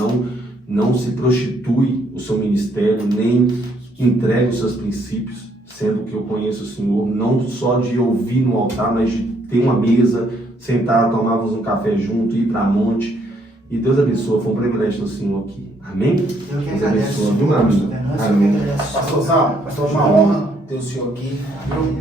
não se prostitui o seu ministério, nem entrega os seus princípios, sendo que eu conheço o Senhor, não só de ouvir no altar, mas de ter uma mesa, sentar, tomarmos um café junto, ir para a monte. E Deus abençoe, foi um privilégio do Senhor aqui. Amém? Eu que Deus agradeço, abençoe, viu, amigo? Amém. Pastorzão, foi uma honra ter o senhor aqui.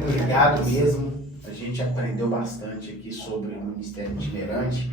Obrigado mesmo. A gente aprendeu bastante aqui sobre o ministério itinerante.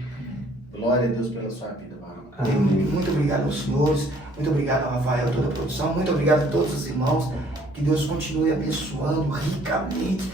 Glória a Deus pela sua vida, varão. Amém. Muito obrigado aos senhores, muito obrigado ao Rafael, toda a produção, muito obrigado a todos os irmãos. Que Deus continue abençoando ricamente,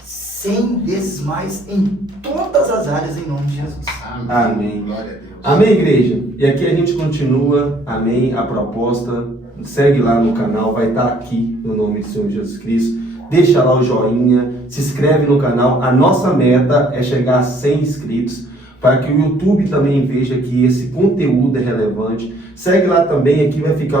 100 vezes mais em todas as áreas, em nome de Jesus. Amém. Glória a Deus. Amém, igreja? E aqui a gente continua, amém, a proposta. Segue lá no canal, vai estar aqui no nome do Senhor Jesus Cristo. Deixa lá o joinha, se inscreve no canal. A nossa meta é chegar a 100 inscritos, para que o YouTube também veja que esse conteúdo é relevante. Segue lá também, aqui vai ficar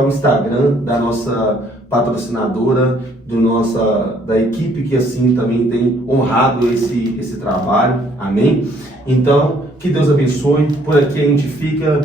o Instagram da nossa patrocinadora, da equipe que assim também tem honrado esse trabalho. Amém? Então, que Deus abençoe. Por aqui a gente fica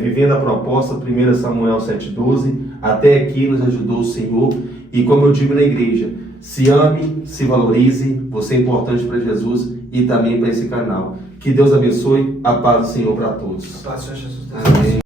vivendo a proposta, 1 Samuel 7,12. Até aqui nos ajudou o Senhor. E como eu digo na igreja, se ame, se valorize. Você é importante para Jesus e também para esse canal. Que Deus abençoe. A paz do Senhor para todos. A paz do Senhor Jesus. Amém.